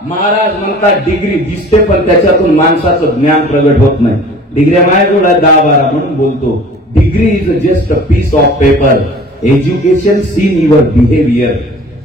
महाराज म्हणतात डिग्री दिसते पण त्याच्यातून माणसाचं ज्ञान प्रगट होत नाही. डिग्री माझ्याजवळ 10-12 म्हणून बोलतो. Degree is just a piece of paper, education seen your behaviour.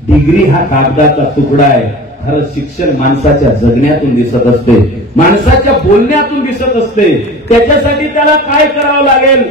Degree हा कागदाचा तुकडा आहे. खरं शिक्षण माणसाच्या जगण्यातून दिसत असते, माणसाच्या बोलण्यातून दिसत असते. त्याच्यासाठी त्याला काय करावं लागेल?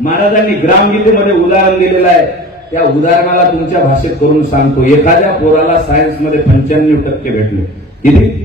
महाराजांनी ग्रामगीतेमध्ये उदाहरण दिलेलं आहे. त्या उदाहरणाला तुमच्या भाषेत करून सांगतो. एखाद्या पोराला सायन्समध्ये 95% भेटले. किती?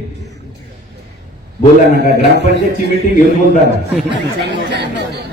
बोला ना, का ग्रामपंचायतची मीटिंग घेऊन बोलता का?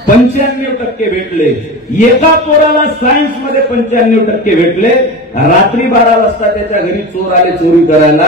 95% भेटले. एका पोराला सायन्समध्ये 95% भेटले. रात्री 12 वाजता त्याच्या घरी चोर आले चोरी करायला.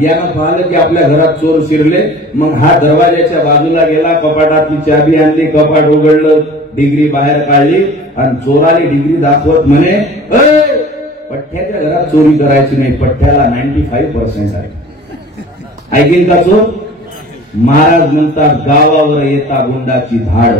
यानं पाहिलं की आपल्या घरात चोर शिरले. मग हा दरवाजाच्या बाजूला गेला, कपाटातली चाबी आणली, कपाट उघडलं, डिग्री बाहेर काढली आणि चोराली डिग्री दाखवत म्हणे पठ्ठ्याच्या घरात चोरी करायची नाही, पठ्ठ्याला 95% आहे. ऐकेल का चोर? महाराज म्हणतात गावावर येता गुंडाची धाड,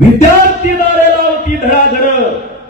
विद्यार्थी दारे लावती धडाधड,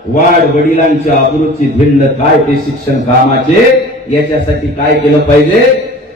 वाढ वडिलांच्या अब्रूची धिंड, काय ते शिक्षण कामाचे. याच्यासाठी काय केलं पाहिजे?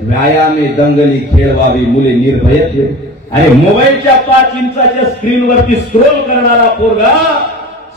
व्यायामे दंगली खेळवावी, मुले निर्भय. अरे मोबाईलच्या 5 इंचाच्या स्क्रीनवरती स्क्रोल करणारा पोरगा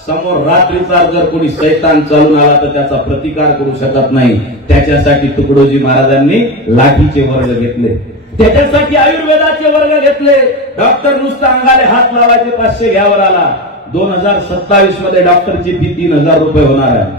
समोर रात्रीचा जर कोणी शैतान चालून आला तर त्याचा प्रतिकार करू शकत नाही. त्याच्यासाठी तुकडोजी महाराजांनी लाठीचे वर्ग घेतले. त्याच्यासाठी आयुर्वेदाचे वर्ग घेतले. डॉक्टर नुसतं अंगाले हात लावायचे 500 घ्यावर आला. 2027 मध्ये डॉक्टरची फी 3000 रुपये होणार आहे.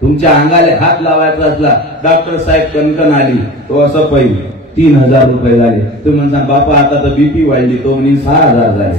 तुमच्या अंगाला हात लावायचा असला, डॉक्टर साहेब कणकण आली, तो असं पहिली 3000 रुपये झाले. तुम्ही म्हणता बापा आता तर बीपी वाढली, तो म्हणे 6000 झाले.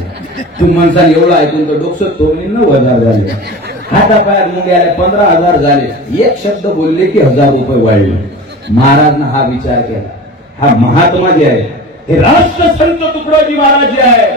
तुम्ही म्हणता एवढं ऐकून तर डोकं, तो म्हणे 9000 झाले. हातापायात मुंग्याला 15000 झाले. एक शब्द बोलले की 1000 रुपये वाढले. महाराजनं हा विचार केला. हा महात्मा जे आहे, हे राष्ट्रसंत तुकडोजी महाराज जे आहे,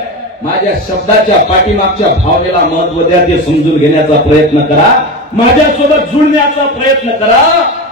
माझ्या शब्दाच्या पाठीमागच्या भावनेला महत्व द्या, ते समजून घेण्याचा प्रयत्न करा, माझ्यासोबत जुळण्याचा प्रयत्न करा.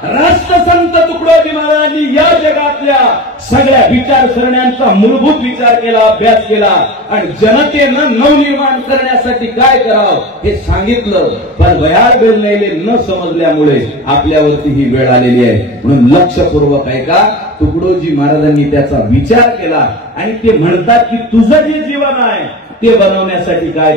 राष्ट्रसंत तुकडोजी महाराजांनी या जगातल्या सगळ्या विचारसरण्यांचा मूलभूत विचार केला, अभ्यास केला आणि जनतेनं नवनिर्माण करण्यासाठी काय करावं हे सांगितलं. पण भयार बेलनेले न समजल्यामुळे आपल्यावरती ही वेळ आलेली आहे. म्हणून लक्षपूर्वक ऐका, तुकडोजी महाराजांनी त्याचा विचार केला आणि ते म्हणतात की तुझं जे जीवन आहे ते बनवण्यासाठी काय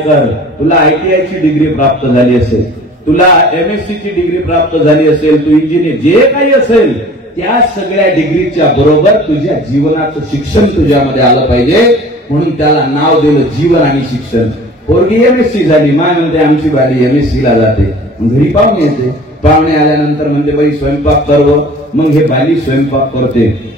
कर. तुला ITI ची डिग्री प्राप्त झाली असेल, तुला MSc ची डिग्री प्राप्त झाली असेल, तू इंजिनियर जे काही असेल, त्या सगळ्या डिग्रीच्या बरोबर तुझ्या जीवनाचं शिक्षण तुझ्यामध्ये आलं पाहिजे. म्हणून त्याला नाव दिलं जीवन आणि शिक्षण. पोरगी MSc झाली, माय म्हणते आमची बाली MSc ला जाते. घरी पाहुणे येते, पाहुणे आल्यानंतर म्हणते बाई स्वयंपाक करव. मग हे बाली स्वयंपाक करते.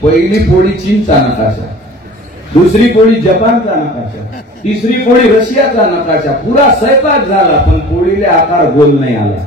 पहिली पोळी चीनचा नकाशा, दुसरी पोळी जपानचा नकाशा, तिसरी पोळी रशियाचा नकाशा. पुरा स्वयंपाक झाला पण पोळीला आकार गोल नाही आला.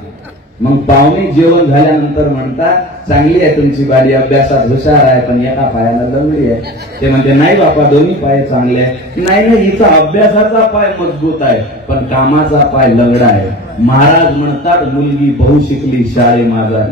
मग पाहुणे जेवण झाल्यानंतर म्हणतात चांगली आहे तुमची बाली, अभ्यासात हुशार आहे, पण एका पायाला लंगडी आहे. ते म्हणते नाही बापा दोन्ही पाय चांगले आहे. नाही नाही, हिचा अभ्यासाचा पाय मजबूत आहे पण कामाचा पाय लंगडा आहे. महाराज म्हणतात मुलगी बहु शिकली शाळे माझा,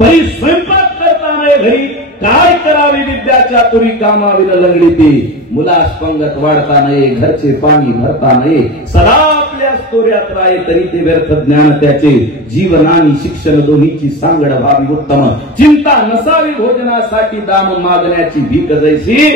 परी स्वयंपाक करता नाही घरी, काय करावी विद्याच्या तुरी कामाविल लंगडी ती. मुलास पंगत वाढता नये, घरचे पाणी भरता नये, सदा आपल्या स्तोऱ्यात राहे तरी ते व्यर्थ ज्ञान त्याचे. जीवन आणि शिक्षण दोन्हीची सांगड व्हावी उत्तम, चिंता नसावी भोजनासाठी दाम मागण्याची भीक जैसी.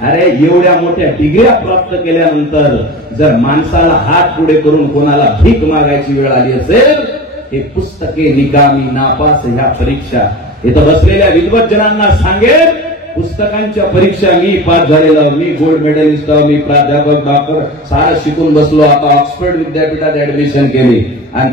अरे एवढ्या मोठ्या डिग्र्या प्राप्त केल्यानंतर जर माणसाला हात पुढे करून कोणाला भीक मागायची वेळ आली असेल, हे पुस्तके निकामी नापास ह्या परीक्षा. इथं बसलेल्या विद्वत जनांना सांगेल, पुस्तकांच्या परीक्षा मी पास झालेलो, मी गोल्ड मेडलिस्ट, मी प्राध्यापक डॉक्टर सारं शिकून बसलो, आता ऑक्सफर्ड विद्यापीठात ऍडमिशन केली आणि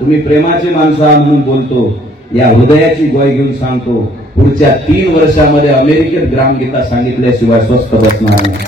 तुम्ही प्रेमाची माणसं म्हणून बोलतो. या हृदयाची ग्वाही घेऊन सांगतो, पुढच्या 3 वर्षामध्ये अमेरिकेत ग्रामगीता सांगितल्याशिवाय स्वस्थ बसणार नाही.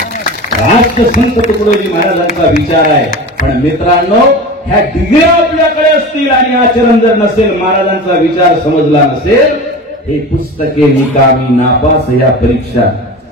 राष्ट्रसंत तुकडोजी महाराजांचा विचार आहे. पण मित्रांनो, ह्या डिग्र्या आपल्याकडे असतील आणि आचरण जर नसेल, महाराजांचा विचार समजला नसेल, हे पुस्तके निकामी नापास या परीक्षा.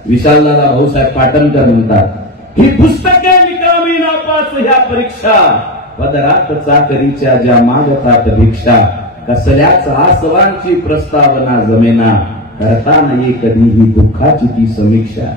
विशालदादा भाऊसाहेब पाटणकर म्हणतात, ही पुस्तके निकामी नापास ह्या परीक्षा, पदरात चाकरीच्या ज्या मागतात भिक्षा, कसल्याच आसवांची प्रस्तावना जमेना, करता नये कधीही दुःखाची ती समीक्षा.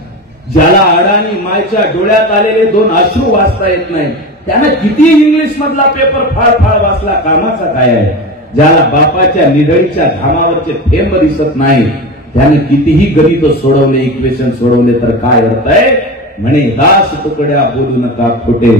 ज्याला अडाणी मायच्या डोळ्यात आलेले 2 अश्रू वाचता येत नाही, त्यानं किती इंग्लिश मधला पेपर फाळ वाचला, कामाचा काय आहे. ज्याला बापाच्या निधळीच्या घामावरचे थेंब दिसत नाही, त्याने कितीही गणित सोडवले, इक्वेशन सोडवले तर काय अर्थ आहे. म्हणे दास तुकड्या बोलू नका खोटे,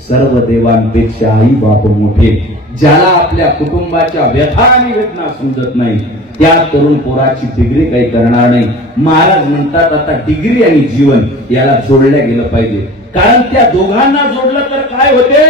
सर्व देवांपेक्षा आई बाप मोठे. ज्याला आपल्या कुटुंबाच्या व्यथा आणि वेदना समजत नाही, त्या तरुण पोराची डिग्री काही करणार नाही. महाराज म्हणतात आता डिग्री आणि जीवन याला जोडल्या गेलं पाहिजे. कारण त्या दोघांना जोडलं तर काय होते,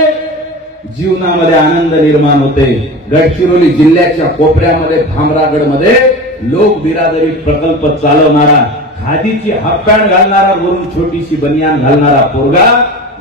जीवनामध्ये आनंद निर्माण होते. गडचिरोली जिल्ह्याच्या कोपऱ्यामध्ये भामरागडमध्ये लोक बिरादरी प्रकल्प चालवणारा, खादीची हाफ पॅन्ट घालणारा, वरून छोटीशी बनियान घालणारा पोरगा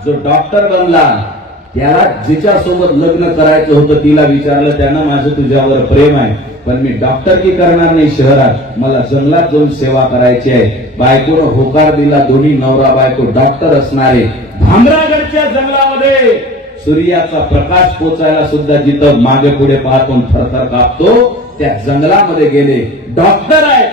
जो डॉक्टर बनला, त्याला जिच्यासोबत लग्न करायचं होतं तिला विचारलं त्यानं, माझं तुझ्यावर प्रेम आहे पण मी डॉक्टरकी करणार नाही शहरात, मला जंगलात जाऊन सेवा करायची आहे. बायकोनं होकार दिला, दोन्ही नवरा बायको डॉक्टर असणारे. भामरागडच्या जंगलामध्ये सूर्याचा प्रकाश पोचायला सुद्धा जिथं मागे पुढे पाहतो थरथर कापतो, त्या जंगलामध्ये गेले. डॉक्टर आहे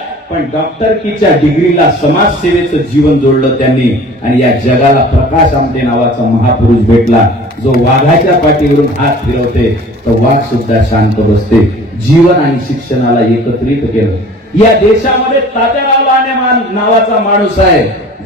पण डॉक्टरकीच्या डिग्रीला समाजसेवेचं जीवन जोडलं त्यांनी आणि या जगाला प्रकाश आमटे नावाचा महापुरुष भेटला, जो वाघाच्या पाठीवरून हात फिरवते तर वाघ सुद्धा शांत बसते. जीवन आणि शिक्षणाला एकत्रित केलं. या देशामध्ये तात्याराव लांडे नावाचा माणूस आहे,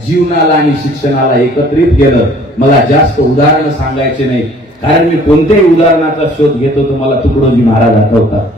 जीवनाला आणि शिक्षणाला एकत्रित केलं. मला जास्त उदाहरण सांगायचे नाही, कारण मी कोणत्याही उदाहरणाचा शोध घेतो तर मला तुकडोजी महाराज आठवतात.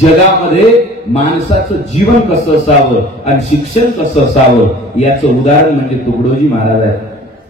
जगामध्ये माणसाचं जीवन कसं असावं आणि शिक्षण कसं असावं याचं उदाहरण म्हणजे तुकडोजी महाराज आहेत.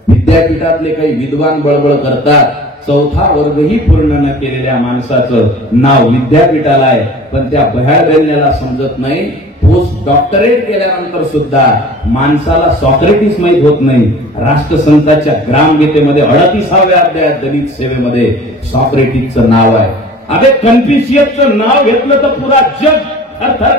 विद्यापीठातले काही विद्वान बळबळ करतात 4था वर्गही पूर्ण न केलेल्या माणसाचं नाव विद्यापीठाला आहे, पण त्या बह्याळगल्याला समजत नाही पोस्ट डॉक्टरेट केल्यानंतर सुद्धा माणसाला सॉक्रेटिस माहित होत नाही. राष्ट्रसंताच्या ग्रामगीतेमध्ये 38व्या अध्यायात दलित सेवेमध्ये सॉक्रेटिसचं नाव आहे. अबे कन्फ्युशियसचं नाव घेतलं तर पुरा जग थरथर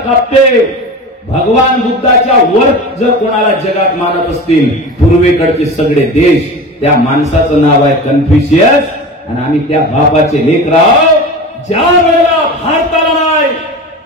कापते. भगवान बुद्धाच्या वर जर कोणाला जगात मानत असतील पूर्वेकडचे सगळे देश, त्या माणसाचं नाव आहे कन्फ्युशियस. आणि आम्ही त्या बापाचे लेकर आहोत. ज्या वेळेला भारताला नाही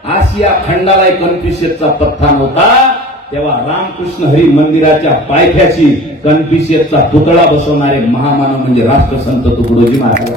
आशिया खंडाला कन्फ्युशियसचा पत्ता नव्हता, तेव्हा रामकृष्ण हरी मंदिराच्या पायथ्याशी कन्फ्युशियसचा पुतळा बसवणारे महामानव म्हणजे राष्ट्रसंत तुकडोजी महाराज.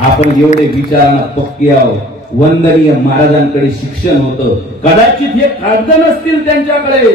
आपण एवढे विचारांना पक्के आहोत. वंदनीय महाराजांकडे शिक्षण होतं. कदाचित हे कागद नसतील त्यांच्याकडे,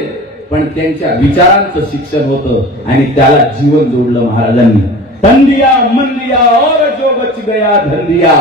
पण त्यांच्या विचारांचं शिक्षण होतं आणि त्याला जीवन जोडलं महाराजांनी. तन दिया मन दिया और जो बच गया धन दिया,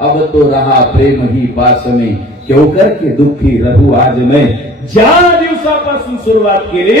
अब तो रहा प्रेम ही पास में, क्यों करके दुःखी रहू आज मैं. ज्या दिवसापासून सुरुवात केली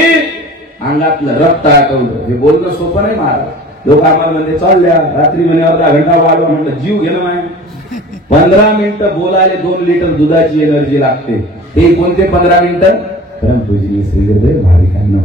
अंगातलं रक्त आटवलं. हे बोलणं सोपं नाही महाराज. लोक आम्हाला म्हणते चालल्या रात्री म्हणे अर्धा घंटा वाढवा, म्हटलं जीव घेणं माय. 15 मिनिटं बोलायला 2 लिटर दुधाची एनर्जी लागते. ते कोणते 15 मिनिटं? परमपूजनीय श्री गुरुदेव भाविकांनो,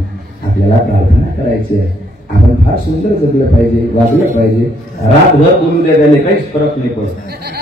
आपल्याला प्रार्थना करायची आहे. आपण फार सुंदर जगलं पाहिजे, वागलं पाहिजे. रातभर बोलून द्यायला काहीच फरक नाही पडत,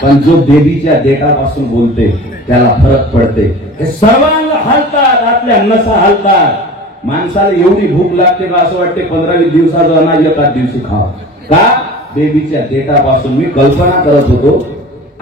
पण जो बेबीच्या देठापासून बोलते त्याला फरक पडते. हे सर्वांग हालतात, आतल्या नसा हालतात. माणसाला एवढी भूक लागते का असं वाटते 15-20 दिवसाचं अनाज एकाच दिवशी खावं का? बेबीच्या देठापासून. मी कल्पना करत होतो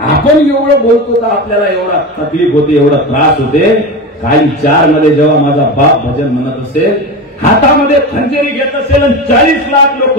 आपण एवढं बोलतो तर आपल्याला एवढा तकलीफ होते, एवढा त्रास होते. काही 4 मध्ये जेव्हा माझा बाप भजन म्हणत असेल, हातामध्ये खंजेरी घेत असेल आणि 40 लाख लोक,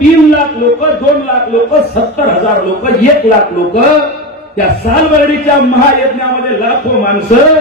3 लाख लोक, 2 लाख लोक, 70,000 लोक, 1 लाख लोक, त्या सालबर्डीच्या महायज्ञामध्ये लाखो माणसं,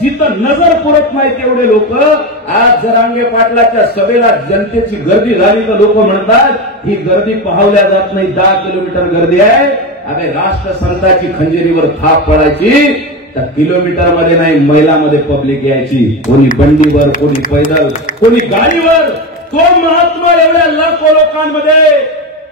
जिथं नजर पुरत नाही तेवढे लोक. आज जरांगे पाटलाच्या सभेला जनतेची गर्दी झाली तर लोक म्हणतात ही गर्दी पाहवल्या जात नाही, 10 किलोमीटर गर्दी आहे. अरे राष्ट्रसंताची खंजेरीवर थाप पडायची तर किलोमीटर मध्ये नाही मैलामध्ये पब्लिक यायची. कोणी बंडीवर, कोणी पैदल, कोणी गाडीवर. तो महात्मा एवढ्या लाखो लोकांमध्ये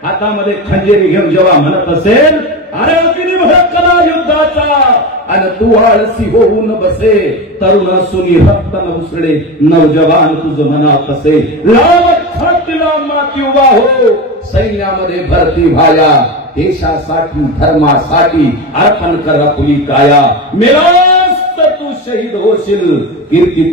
हातामध्ये खंजेरी घेऊन जेव्हा म्हणत असेल, अरे किती भडकला युद्धाचा आणि तू आळसी होऊन बसे, तरुण सुनी रक्त न उसळे, नवजवान तुझ मना कसे. लावत छातीला माती उभा हो, सैन्यामध्ये भरती व्हाया, देशासाठी धर्मासाठी अर्पण कर आपली काया. मेलास तर तू शहीद होशील, कीर्ती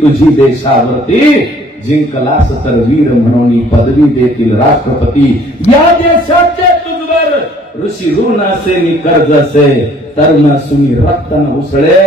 तुझी देशावरती, जिंकलास तर वीर म्हणून पदवी देतील राष्ट्रपती. या देशाचे तुझवर ऋषी ऋण असे नि कर्ज असे, तरुण सुनी रक्त न उसळे,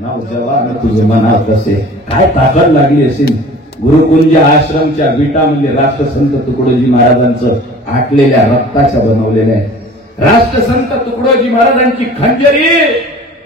नवजवान तुझ मनात असे. काय ताकद लागली असेल. गुरुकुंज आश्रमच्या विटा म्हणजे राष्ट्रसंत तुकडोजी महाराजांचं आटलेल्या रक्ताच्या बनवलेल्या आहे. राष्ट्रसंत तुकडोजी महाराजांची खंजरी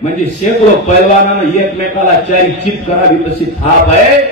म्हणजे शेकडो पैलवानानं एकमेकाला चारी चित करावी तशी थाप आहे.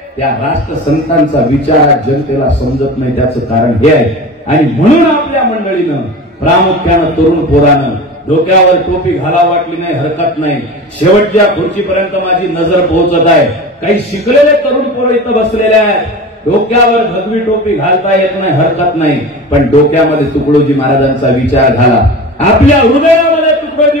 त्या राष्ट्रसंतांचा विचार जनतेला समजत नाही. त्याचं कारण हे आहे. आणि म्हणून आपल्या मंडळीनं प्रामुख्यानं तरुण पोरानं डोक्यावर टोपी घाला वाटली नाही हरकत नाही. शेवटच्या खुर्चीपर्यंत माझी नजर पोहोचत आहे. काही शिकलेले तरुण पोरं इथं बसलेले आहेत. डोक्यावर भगवी टोपी घालता येत नाही हरकत नाही, पण डोक्यामध्ये तुकडोजी महाराजांचा विचार घाला. आपल्या हृदयामध्ये तुकडोजी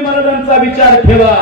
महाराजांचा विचार ठेवा.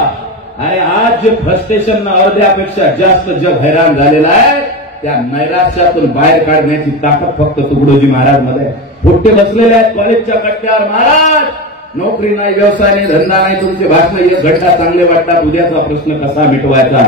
आणि आज जे फ्रस्ट्रेशन अर्ध्यापेक्षा जास्त जग हैराण झालेला आहे, त्या नैराश्यातून बाहेर काढण्याची ताकद फक्त तुकडोजी महाराज मध्ये. पोट्टे बसलेले आहेत कॉलेजच्या कट्ट्यावर. महाराज नोकरी नाही, व्यवसाय नाही, धंदा नाही, तुमचे भाषण एक घंटा चांगले वाटतात, उद्याचा प्रश्न कसा मिटवायचा.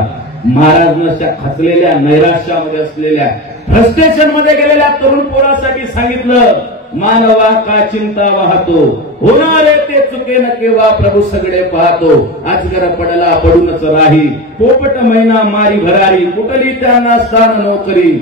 महाराजांच्या खचलेल्या नैराश्यामध्ये असलेल्या फ्रस्ट्रेशन मध्ये गेलेल्या तरुण पोरासाठी सांगितलं, मानवा का चिंता वाहतो, होणारे ते चुके न केव्हा प्रभू सगळे पाहतो. आजगर पडला पडूनच राही, पोपट महिना मारी भरारी, कुठली त्यांना स्थान नोकरी.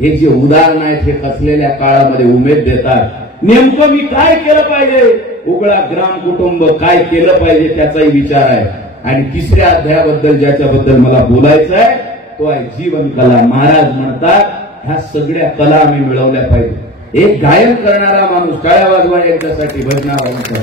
हे जे उदाहरण आहेत हे खचलेल्या काळामध्ये उमेद देतात. नेमकं मी काय केलं पाहिजे, उघडा ग्राम कुटुंब काय केलं पाहिजे त्याचाही विचार आहे. आणि 3ऱ्या अध्यायाबद्दल ज्याच्याबद्दल मला बोलायचं आहे तो आहे जीवन कला. महाराज म्हणतात ह्या सगळ्या कला आम्ही मिळवल्या पाहिजे. एक गायन करणारा माणूस टाळ्या वाजवा यांच्यासाठी भजनावांचा.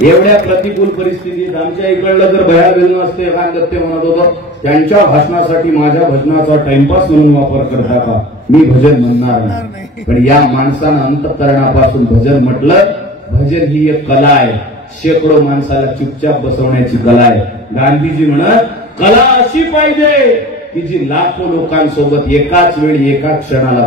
एवढ्या प्रतिकूल परिस्थितीत आमच्या इकडलं जर भया बिलणं असते एखादत्ते म्हणत होतं, त्यांच्या भाषणासाठी माझ्या भजनाचा टाइमपास म्हणून वापर करता का, मी भजन म्हणणार नाही. पण या माणसानं अंतःकरणापासून भजन म्हटलं भजन ही एक कला आहे. शेकडो माणसाला चुपचाप बसवण्याची कला आहे. गांधीजी म्हणत कला अशी पाहिजे की जी लाखो लोकांसोबत एकाच वेळी एका क्षणाला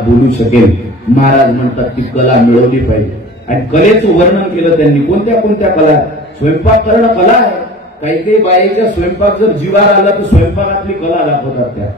बोलू शकेल. महाराज म्हणतात ती कला मिळवली पाहिजे. आणि कलेचं वर्णन केलं त्यांनी. कोणत्या कोणत्या कला? स्वयंपाक करणं कला आहे. काही काही बाईच्या स्वयंपाक जर जीवार आला तर स्वयंपाकातली कला दाखवतात. त्या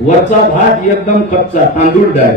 वरचा भात एकदम कच्चा, तांदूळ डाळ,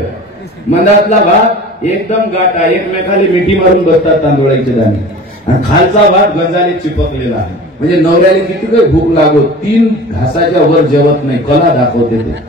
मधातला भात एकदम गाठा, एकमेकाला मिठी मारून बसतात तांदूळाचे दाणे, आणि खालचा भात गंजाने चिपकलेला आहे. म्हणजे नवऱ्याला किती काही भूक लागो, 3 घासाच्या वर जेवत नाही. कला दाखवते ते.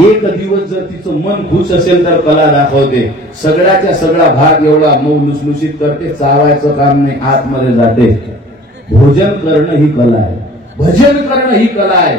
एक दिवस जर तिचं मन खुश असेल तर कला दाखवते. सगळ्याच्या सगळा भात एवढा मऊ लुसलुसीत करते, चावायचं काम नाही, आतमध्ये जाते. भोजन करणं ही कला आहे. भजन करणं ही कला आहे.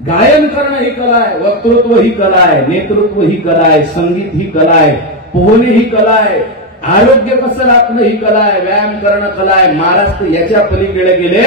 गायन करणं ही कला आहे. वक्तृत्व ही कला आहे. नेतृत्व ही कला आहे. संगीत ही कला आहे. पोहणे ही कला आहे. आरोग्य कसं राखणं ही कला आहे. व्यायाम करणं कला आहे. महाराज तर याच्या पलीकडे गेले.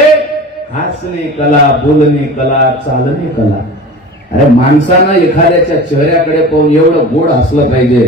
हसणे कला, बोलणे कला, चालणे कला. अरे माणसानं एखाद्याच्या चेहऱ्याकडे पाहून एवढं गोड हसलं पाहिजे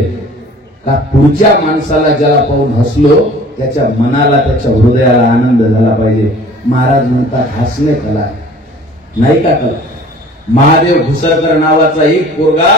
का पुढच्या माणसाला ज्याला पाहून हसलो त्याच्या मनाला, त्याच्या हृदयाला आनंद झाला पाहिजे. महाराज म्हणतात हसणे कला नाही का कला. महादेव घुसरकर नावाचा एक पोरगा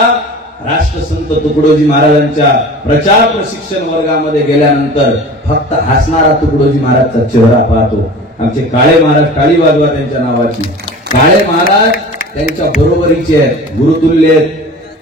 राष्ट्रसंत तुकडोजी महाराजांच्या प्रचार प्रशिक्षण वर्गामध्ये गेल्यानंतर फक्त हसणारा तुकडोजी महाराजचा चेहरा पाहतो. आमचे काळे महाराज, काळी वाजवा त्यांच्या नावाची, काळे महाराज त्यांच्या बरोबरीचे आहेत, गुरुतुल्य आहेत.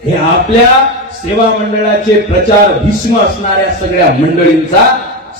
हे आपल्या सेवा मंडळाचे प्रचार भीष्म असणाऱ्या सगळ्या मंडळींचा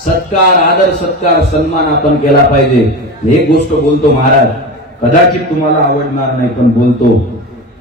सत्कार, आदर सत्कार, सन्मान आपण केला पाहिजे. एक गोष्ट बोलतो महाराज, कदाचित तुम्हाला आवडणार नाही पण बोलतो.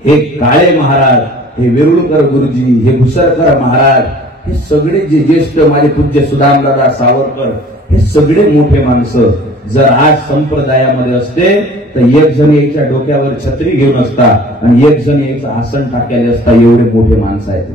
हे काळे महाराज, हे वेरुळकर गुरुजी, हे घुसरकर महाराज, हे सगळे जे ज्येष्ठ माझे पूज्य सुदामदादा सावरकर, हे सगळे मोठे माणसं जर आज संप्रदायामध्ये असते तर एक जण याच्या डोक्यावर छत्री घेऊन असता आणि एक जण याचं आसन टाकले असता. एवढे मोठे माणसं आहेत.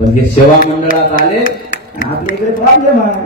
पण हे सेवा मंडळात आले आणि आपल्या इकडे प्रॉब्लेम आहे.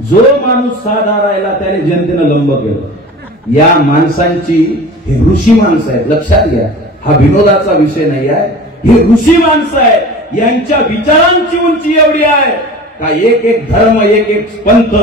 जो माणूस साधा राहिला त्याने जनतेनं लंब केलं. या माणसांची हे ऋषी माणसं आहेत, लक्षात घ्या. हा विनोदाचा विषय नाही आहे. हे ऋषी माणसं आहेत. यांच्या विचारांची उंची एवढी आहे का एक एक धर्म, एक एक पंथ,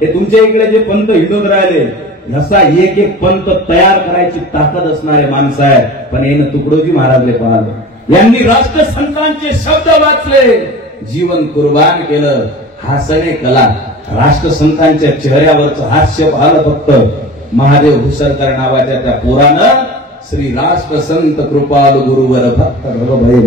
हे तुमच्या इकडे जे पंथ हिंदूत राहिले असा एक एक पंथ तयार करायची ताकद असणारे माणसं आहेत. पण यानं तुकडोजी महाराजले पाहिलं. यांनी राष्ट्रसंतांचे शब्द वाचले, जीवन कुर्बान केलं. हसणे कला. राष्ट्रसंतांच्या चेहऱ्यावरचं हास्य पाहिलं फक्त महादेव घुसरकर नावाच्या त्या पोरानं. श्री राष्ट्रसंत कृपाल गुरुवर भक्त भय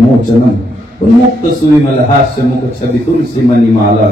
मोचनम उन्मुक्त सुविमल हास्य मुख छबि तुलसी मनी माला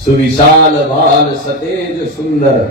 सुविशाल बाल सतेज सुंदर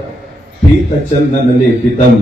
पीत चंदन लेपितम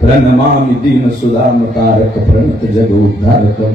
प्रणमामि दीन सुधाम तारक प्रणत जग उद्धारकम.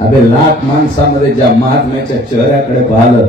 अबे लाख माणसामध्ये ज्या महात्म्याच्या चेहऱ्याकडे पाहिलं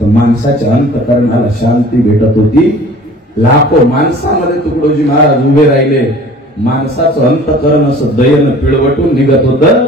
तर माणसाच्या अंतकरणाला शांती भेटत होती. लाखो माणसामध्ये तुकडोजी महाराज उभे राहिले. माणसाचं अंतकरण असं दयेनं पिळवटून निघत होतं.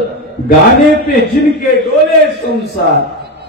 गाने पे जिनके डोले संसार,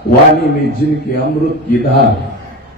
वाणी में जिनके अमृत की धार,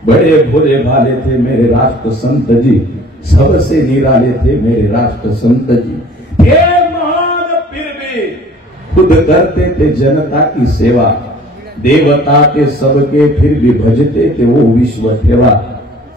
बड़े भोले भाले थे मेरे राष्ट्र संत जी, सबसे निराले थे मेरे राष्ट्र संत जी. हे महान फिर भी खुद करते थे जनता की सेवा, देवता के सबके फिर भी भजते थे वो विश्व ठेवा.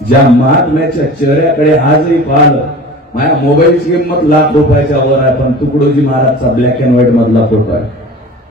ज्या महात्म्याच्या चेहऱ्याकडे आजही पाहिलं. माझ्या मोबाईलची किंमत ₹1,00,000 वर आहे, पण तुकडोजी महाराजचा ब्लॅक अँड व्हाईट मधला फोटो आहे.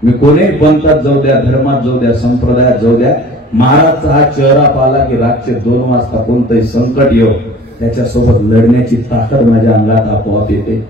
मी कोणीही पंथात जाऊ द्या, धर्मात जाऊ द्या, संप्रदायात जाऊ द्या, महाराजचा हा चेहरा पाहिला की रातचे 2 वाजता कोणतंही संकट येऊ त्याच्यासोबत लढण्याची ताकद माझ्या अंगात आपोआप येते.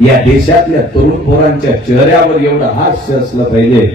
या देशातल्या तरुण पोरांच्या चेहऱ्यावर एवढं हास्य असलं पाहिजे.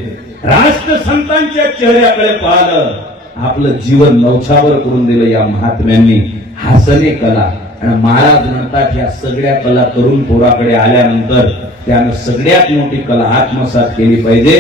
राष्ट्रसंतांच्या चेहऱ्याकडे पाहिलं. आपलं जीवन नवछावर करून दिलं या महात्म्यांनी. हसणे कला. आणि महाराज म्हणतात या सगळ्या कला तरुण पोराकडे आल्यानंतर त्यानं सगळ्यात मोठी कला आत्मसात केली पाहिजे.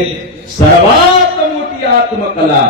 सर्वात मोठी आत्मकला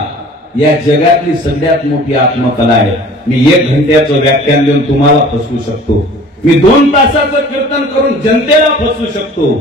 या जगातली सगळ्यात मोठी आत्मकला आहे. मी 1 घंट्याचं व्याख्यान देऊन तुम्हाला फसवू शकतो. मी 2 तासाचं कीर्तन करून जनतेला फसवू शकतो.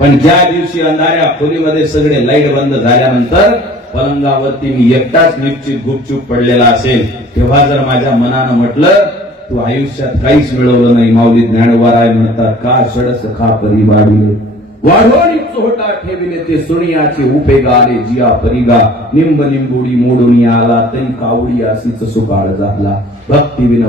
पण ज्या दिवशी अंधाऱ्या खोलीमध्ये सगळे लाईट बंद झाल्यानंतर पलंगावरती मी एकटाच निश्चित गुपचूप पडलेला असेल, तेव्हा जर माझ्या मनानं म्हटलं तू आयुष्यात काहीच मिळवलं नाही, माऊली ज्ञानोबा राय म्हणतात का षडस खा परिवाडी वाढोळी चोहटा ठेविले ते सोनियाचे उपेगा रे जिया परिगा निंब निंबुडी मोडून आला तरी कावडी असीच सुकाळ झाला भक्ती विन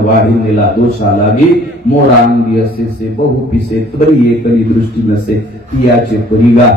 वाढिलेला दोषा लागे मोडा अंगी असे बहु पिसे तरी एकली दृष्टी नसे याचे परिगा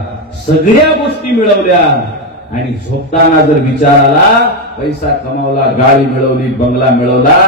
सगळ्या गोष्टी मिळवल्या आणि झोपताना जर विचार आला पैसा कमावला गाडी मिळवली बंगला मिळवला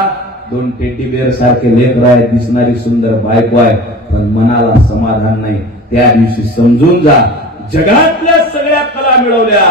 2 टेडी बेअर सारखे लेकर आहेत दिसणारी सुंदर बायको आहे पण मनाला समाधान नाही त्या दिवशी समजून जा जगातल्या सगळ्या कला मिळवल्या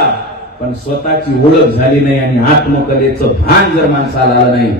पण स्वतःची ओळख झाली नाही आणि आत्मकलेचं भान जर माणसाला आलं नाही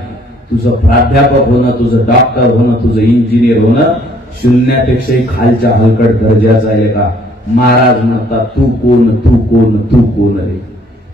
तुझं प्राध्यापक होणं तुझं डॉक्टर होणं तुझं इंजिनियर होणं शून्यापेक्षाही खालच्या हलकट दर्जाचं आहे का महाराज म्हणतात तू कोण तू कोण तू कोण रे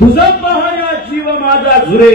तुझं पाहण्या जीव माझा झुरे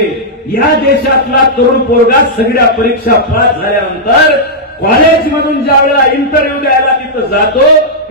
या देशातला तरुण पोरगा सगळ्या परीक्षा पास झाल्यानंतर कॉलेजमधून ज्या वेळेला इंटरव्ह्यू द्यायला तिथं जातो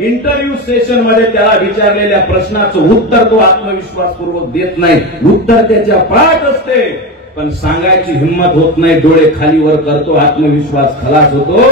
इंटरव्ह्यू सेशन मध्ये त्याला विचारलेल्या प्रश्नाचं उत्तर तो आत्मविश्वासपूर्वक देत नाही उत्तर त्याच्या पाठ असते पण सांगायची हिंमत होत नाही डोळे खाली वर करतो आत्मविश्वास खलास होतो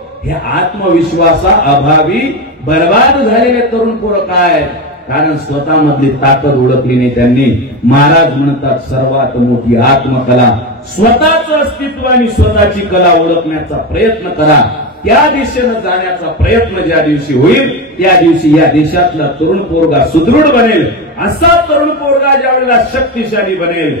हे आत्मविश्वासा अभावी बर्बाद झालेले तरुण पोरं काय कारण स्वतःमधली ताकद ओळखली नाही त्यांनी महाराज म्हणतात सर्वात मोठी आत्मकला स्वतःच अस्तित्व आणि स्वतःची कला ओळखण्याचा प्रयत्न करा त्या दिशेनं जाण्याचा प्रयत्न ज्या दिवशी होईल त्या दिवशी या देशातला तरुण पोरगा सुदृढ बनेल असा तरुण पोरगा ज्या वेळेला शक्तिशाली बनेल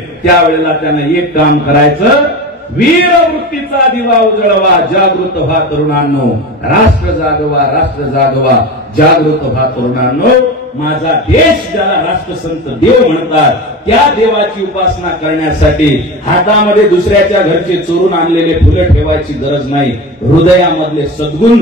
त्यावेळेला त्यानं एक काम करायचं वीर वृत्तीचा दिवा उजळवा जागृत व्हा तरुणांनो राष्ट्र जागवा जागृत व्हा तरुणांनो माझा देश ज्याला राष्ट्रसंत देव म्हणतात त्या देवाची उपासना करण्यासाठी हातामध्ये दुसऱ्याच्या घरचे चोरून आणलेले फुलं ठेवायची गरज नाही हृदयामधले सद्गुण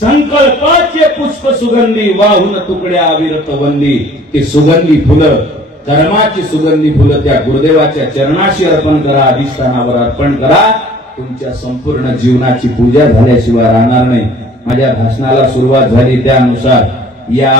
संकल्पाचे पुष्प सुगंधी वाहून तुकड्या अविरत वंदी ते सुगंधी फुलं कर्माची सुगंधी फुलं त्या गुरुदेवाच्या चरणाशी अर्पण करा अधिष्ठानावर अर्पण करा तुमच्या संपूर्ण जीवनाची पूजा झाल्याशिवाय राहणार नाही माझ्या भाषणाला सुरुवात झाली त्यानुसार या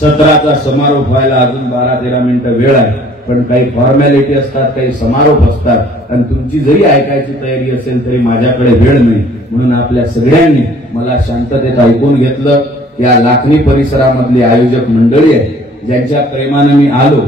सत्राचा समारोप व्हायला अजून 12-13 मिनिटं वेळ आहे पण काही फॉर्मॅलिटी असतात काही समारोप असतात आणि तुमची जरी ऐकायची तयारी असेल तरी माझ्याकडे वेळ नाही म्हणून आपल्या सगळ्यांनी मला शांततेत ऐकून घेतलं या लाखनी परिसरामधली आयोजक मंडळी आहे ज्यांच्या प्रेमानं मी आलो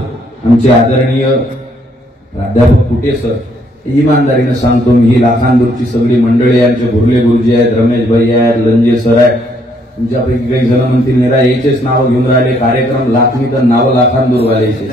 आमचे आदरणीय प्राध्यापक कुटे सर इमानदारीनं सांगतो मी ही लाखांदूरची सगळी मंडळी आमचे भुर्ले गुरुजी आहेत रमेश भाई आहेत लंजे सर आहेत तुमच्यापैकी काही जण म्हणतील निरा याचेच नाव घेऊन राहिले कार्यक्रम लाखनी तर नाव लाखांदूर वाल्याचे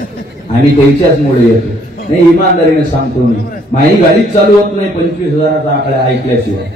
आणि त्याच्याच मुळे येतो नाही इमानदारीने सांगतो मी माही गाडीच चालू होत नाही 25,000चा आकडा ऐकल्याशिवाय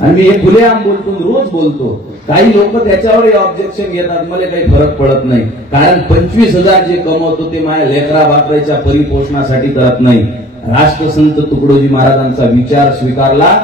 आणि मी हे खुलेआम बोलतो रोज बोलतो काही लोक त्याच्यावर ऑब्जेक्शन घेतात मला काही फरक पडत नाही कारण 25,000 जे कमवतो ते माझ्या लेकरा बाकराच्या परिपोषणासाठी करत नाही राष्ट्रसंत तुकडोजी महाराजांचा विचार स्वीकारला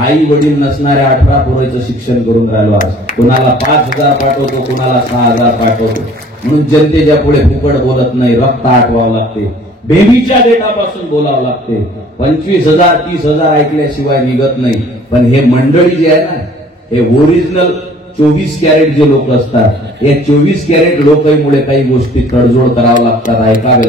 आई वडील नसणाऱ्या 18 पोरांचं शिक्षण करून राहिलो आज कोणाला 5,000 पाठवतो कोणाला 6,000 पाठवतो म्हणून जनतेच्या पुढे फुकट बोलत नाही रक्त आठवावं लागते बेबीच्या डेटापासून बोलावं लागते 25,000 30,000 ऐकल्याशिवाय निघत नाही पण हे मंडळी जे आहे ना हे ओरिजिनल 24 कॅरेट जे लोक असतात या 24 कॅरेट लोकांमुळे काही गोष्टी तडजोड करावं लागतात ऐकावे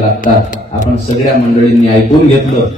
लागतात आपण सगळ्या मंडळींनी ऐकून घेतलं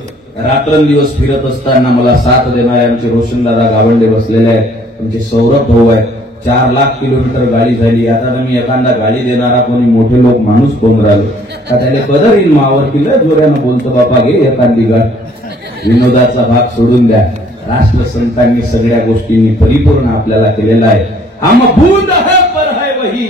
रात्रंदिवस फिरत असताना मला साथ देणारे आमचे रोशनदादा गावंडे बसलेले आहेत आमचे सौरभ भाऊ आहेत 4 लाख किलोमीटर गाडी झाली आता मी एखादा गाडी देणारा कोणी मोठे लोक माणूस कोण राहिलो का त्याला कदर येईल मावर किल्ला जोऱ्यानं बोलतो बापा घे एखादी गाडी विनोदाचा भाग सोडून द्या राष्ट्रसंतांनी सगळ्या गोष्टींनी परिपूर्ण आपल्याला केलेला आहे हम बूंद है पर है वही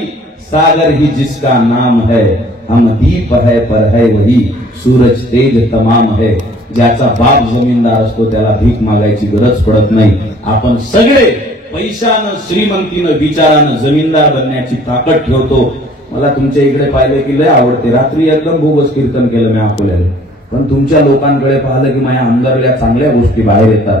सागर ही जिसका नाम है हम दीप है पर है वही सूरज तेज तमाम है ज्याचा बाप जमीनदार असतो त्याला भीक मागायची गरज पडत नाही आपण सगळे पैशानं श्रीमंतीनं विचारानं जमीनदार बनण्याची ताकद ठेवतो मला तुमच्या इकडे पाहिलं की लय आवडते रात्री एकदम बोगस कीर्तन केलं मी अकोल्याला पण तुमच्या लोकांकडे पाहिलं की माझ्या अंदरल्या चांगल्या गोष्टी बाहेर येतात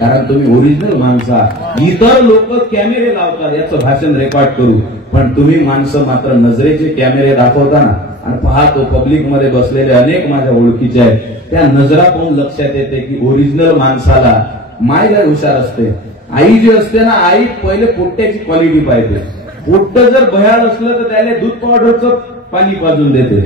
कारण तुम्ही ओरिजिनल माणसा इतर लोक कॅमेरे लावतात याचं भाषण रेकॉर्ड करू पण तुम्ही माणसं मात्र नजरेचे कॅमेरे दाखवता ना आणि पाहतो पब्लिक मध्ये बसलेले अनेक माझ्या ओळखीचे आहेत त्या नजरा पाहून लक्षात येते की ओरिजिनल माणसाला माय लय हुशार असते आई जी असते ना आई पहिले पोट्ट्याची क्वालिटी पाहिजे पोट्ट जर भयाल असलं तर त्याला दूध पावडरचं पाणी पाजून देते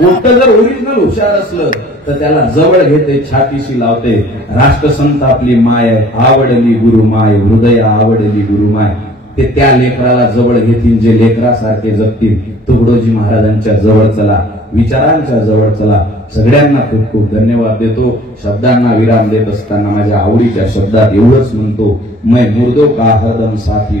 पोट्ट जर ओरिजिनल हुशार असलं तर त्याला जवळ घेते छातीशी लावते राष्ट्रसंत आपली माय आवडली गुरु माय हृदय आवडली गुरु माय ते त्या लेकराला जवळ घेतील जे लेकरासारखे जगतील. तुकडोजी महाराजांच्या जवळ चला, विचारांच्या जवळ चला. सगळ्यांना खूप खूप धन्यवाद देतो. शब्दांना विराम देत असताना माझ्या आवडीच्या शब्दात एवढंच म्हणतो, मैं मुर्दों का हरदम साथी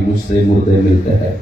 मुझसे मुर्दे मिलते है.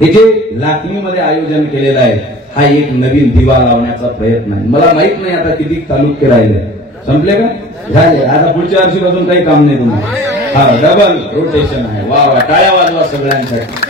हे जे लाखनीमध्ये आयोजन केलेलं आहे, हा एक नवीन दिवा लावण्याचा प्रयत्न आहे. मला माहित नाही आता किती तालुके राहिले, संपले का झाले. आता पुढच्या वर्षीपासून काही काम नाही तुम्हाला. हा डबल रोटेशन आहे. वा वा, टाळ्या वाजवा सगळ्यांसाठी.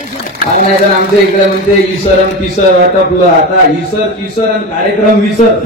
आणि नाही तर आमच्या इकडे म्हणते इसर तिसर आटपलं, आता इसर तिसर आणि कार्यक्रम विसर.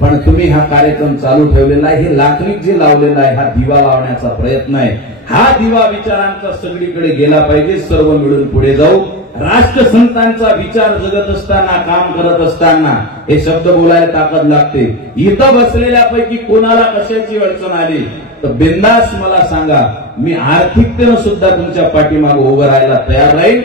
पण तुम्ही हा कार्यक्रम चालू ठेवलेला आहे. हे लाखनिक जे लावलेला आहे, हा दिवा लावण्याचा प्रयत्न आहे. हा दिवा विचारांचा सगळीकडे गेला पाहिजे. सर्व मिळून पुढे जाऊ. राष्ट्रसंतांचा विचार जगत असताना, काम करत असताना हे शब्द बोलायला ताकद लागते. इथं बसलेल्यापैकी कोणाला कशाची अडचण आली तर बिंदास मला सांगा. मी आर्थिकतेनं सुद्धा तुमच्या पाठीमागे उभं राहायला तयार राहील.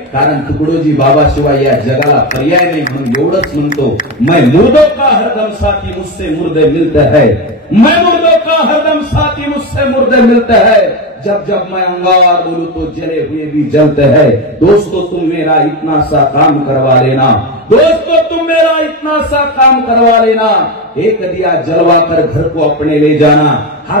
कारण तुकडोजी बाबाशिवाय या जगाला पर्याय नाही. म्हणून एवढंच म्हणतो, मैं मुर्दों का हरदम साथी मुझसे मुर्दे मिलते है. मैं मुर्दों का हरदम साथी मुझसे मुर्दे मिलते है. जब जब मैं अंगार बोलूं तो जले हुए भी जलते हैं. दोस्तों तुम मेरा इतना सा काम करवा लेना. दोस्तों तुम मेरा इतना सा काम करवा लेना. एक दिया जलवा कर घर को अपने ले जाना. हा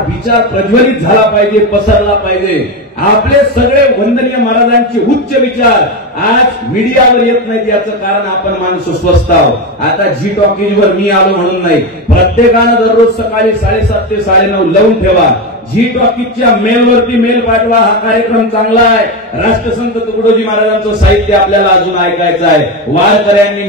विचार प्रज्वलित झाला पाहिजे, पसरला पाहिजे. आपले सगळे वंदनीय महाराजांचे उच्च विचार आज मीडियावर येत नाहीत. याचं कारण आपण माणसं स्वस्त आहोत. आता जी टॉकीजवर मी आलो म्हणून नाही, प्रत्येकानं दररोज सकाळी 7:30 ते 9:30 लावून ठेवा. जी टॉकीजच्या मेलवरती मेल पाठवा. हा कार्यक्रम चांगला आहे. राष्ट्रसंत तुकडोजी महाराजांचं साहित्य आपल्याला अजून ऐकायचं आहे. वारकऱ्यांनी,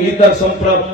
इतर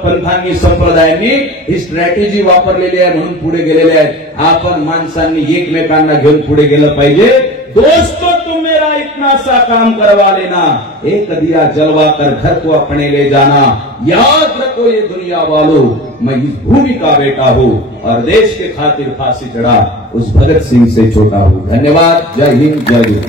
पंथांनी, संप्रदायांनी ही स्ट्रॅटेजी वापरलेली आहे म्हणून पुढे गेलेले आहेत. आपण माणसांनी एकमेकांना घेऊन पुढे गेलं पाहिजे. दोस्तों तुम मेरा इतना सा काम करवा लेना. एक दिया जलवा कर घर को अपने ले जाना. याद रखो ये दुनिया वालों, मैं इस भूमि का बेटा हूँ और देश के खातिर फांसी चढ़ा उस भगत सिंह से छोटा हूँ. धन्यवाद. जय हिंद, जय हिंद.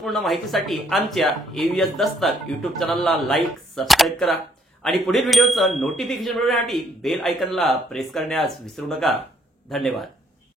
पूर्ण माहितीसाठी आमच्या AVS दस्तक युट्यूब चॅनलला लाईक, सबस्क्राईब करा आणि पुढील व्हिडिओचं नोटिफिकेशन मिळवण्यासाठी बेल आयकॉनला प्रेस करण्यास विसरू नका. धन्यवाद.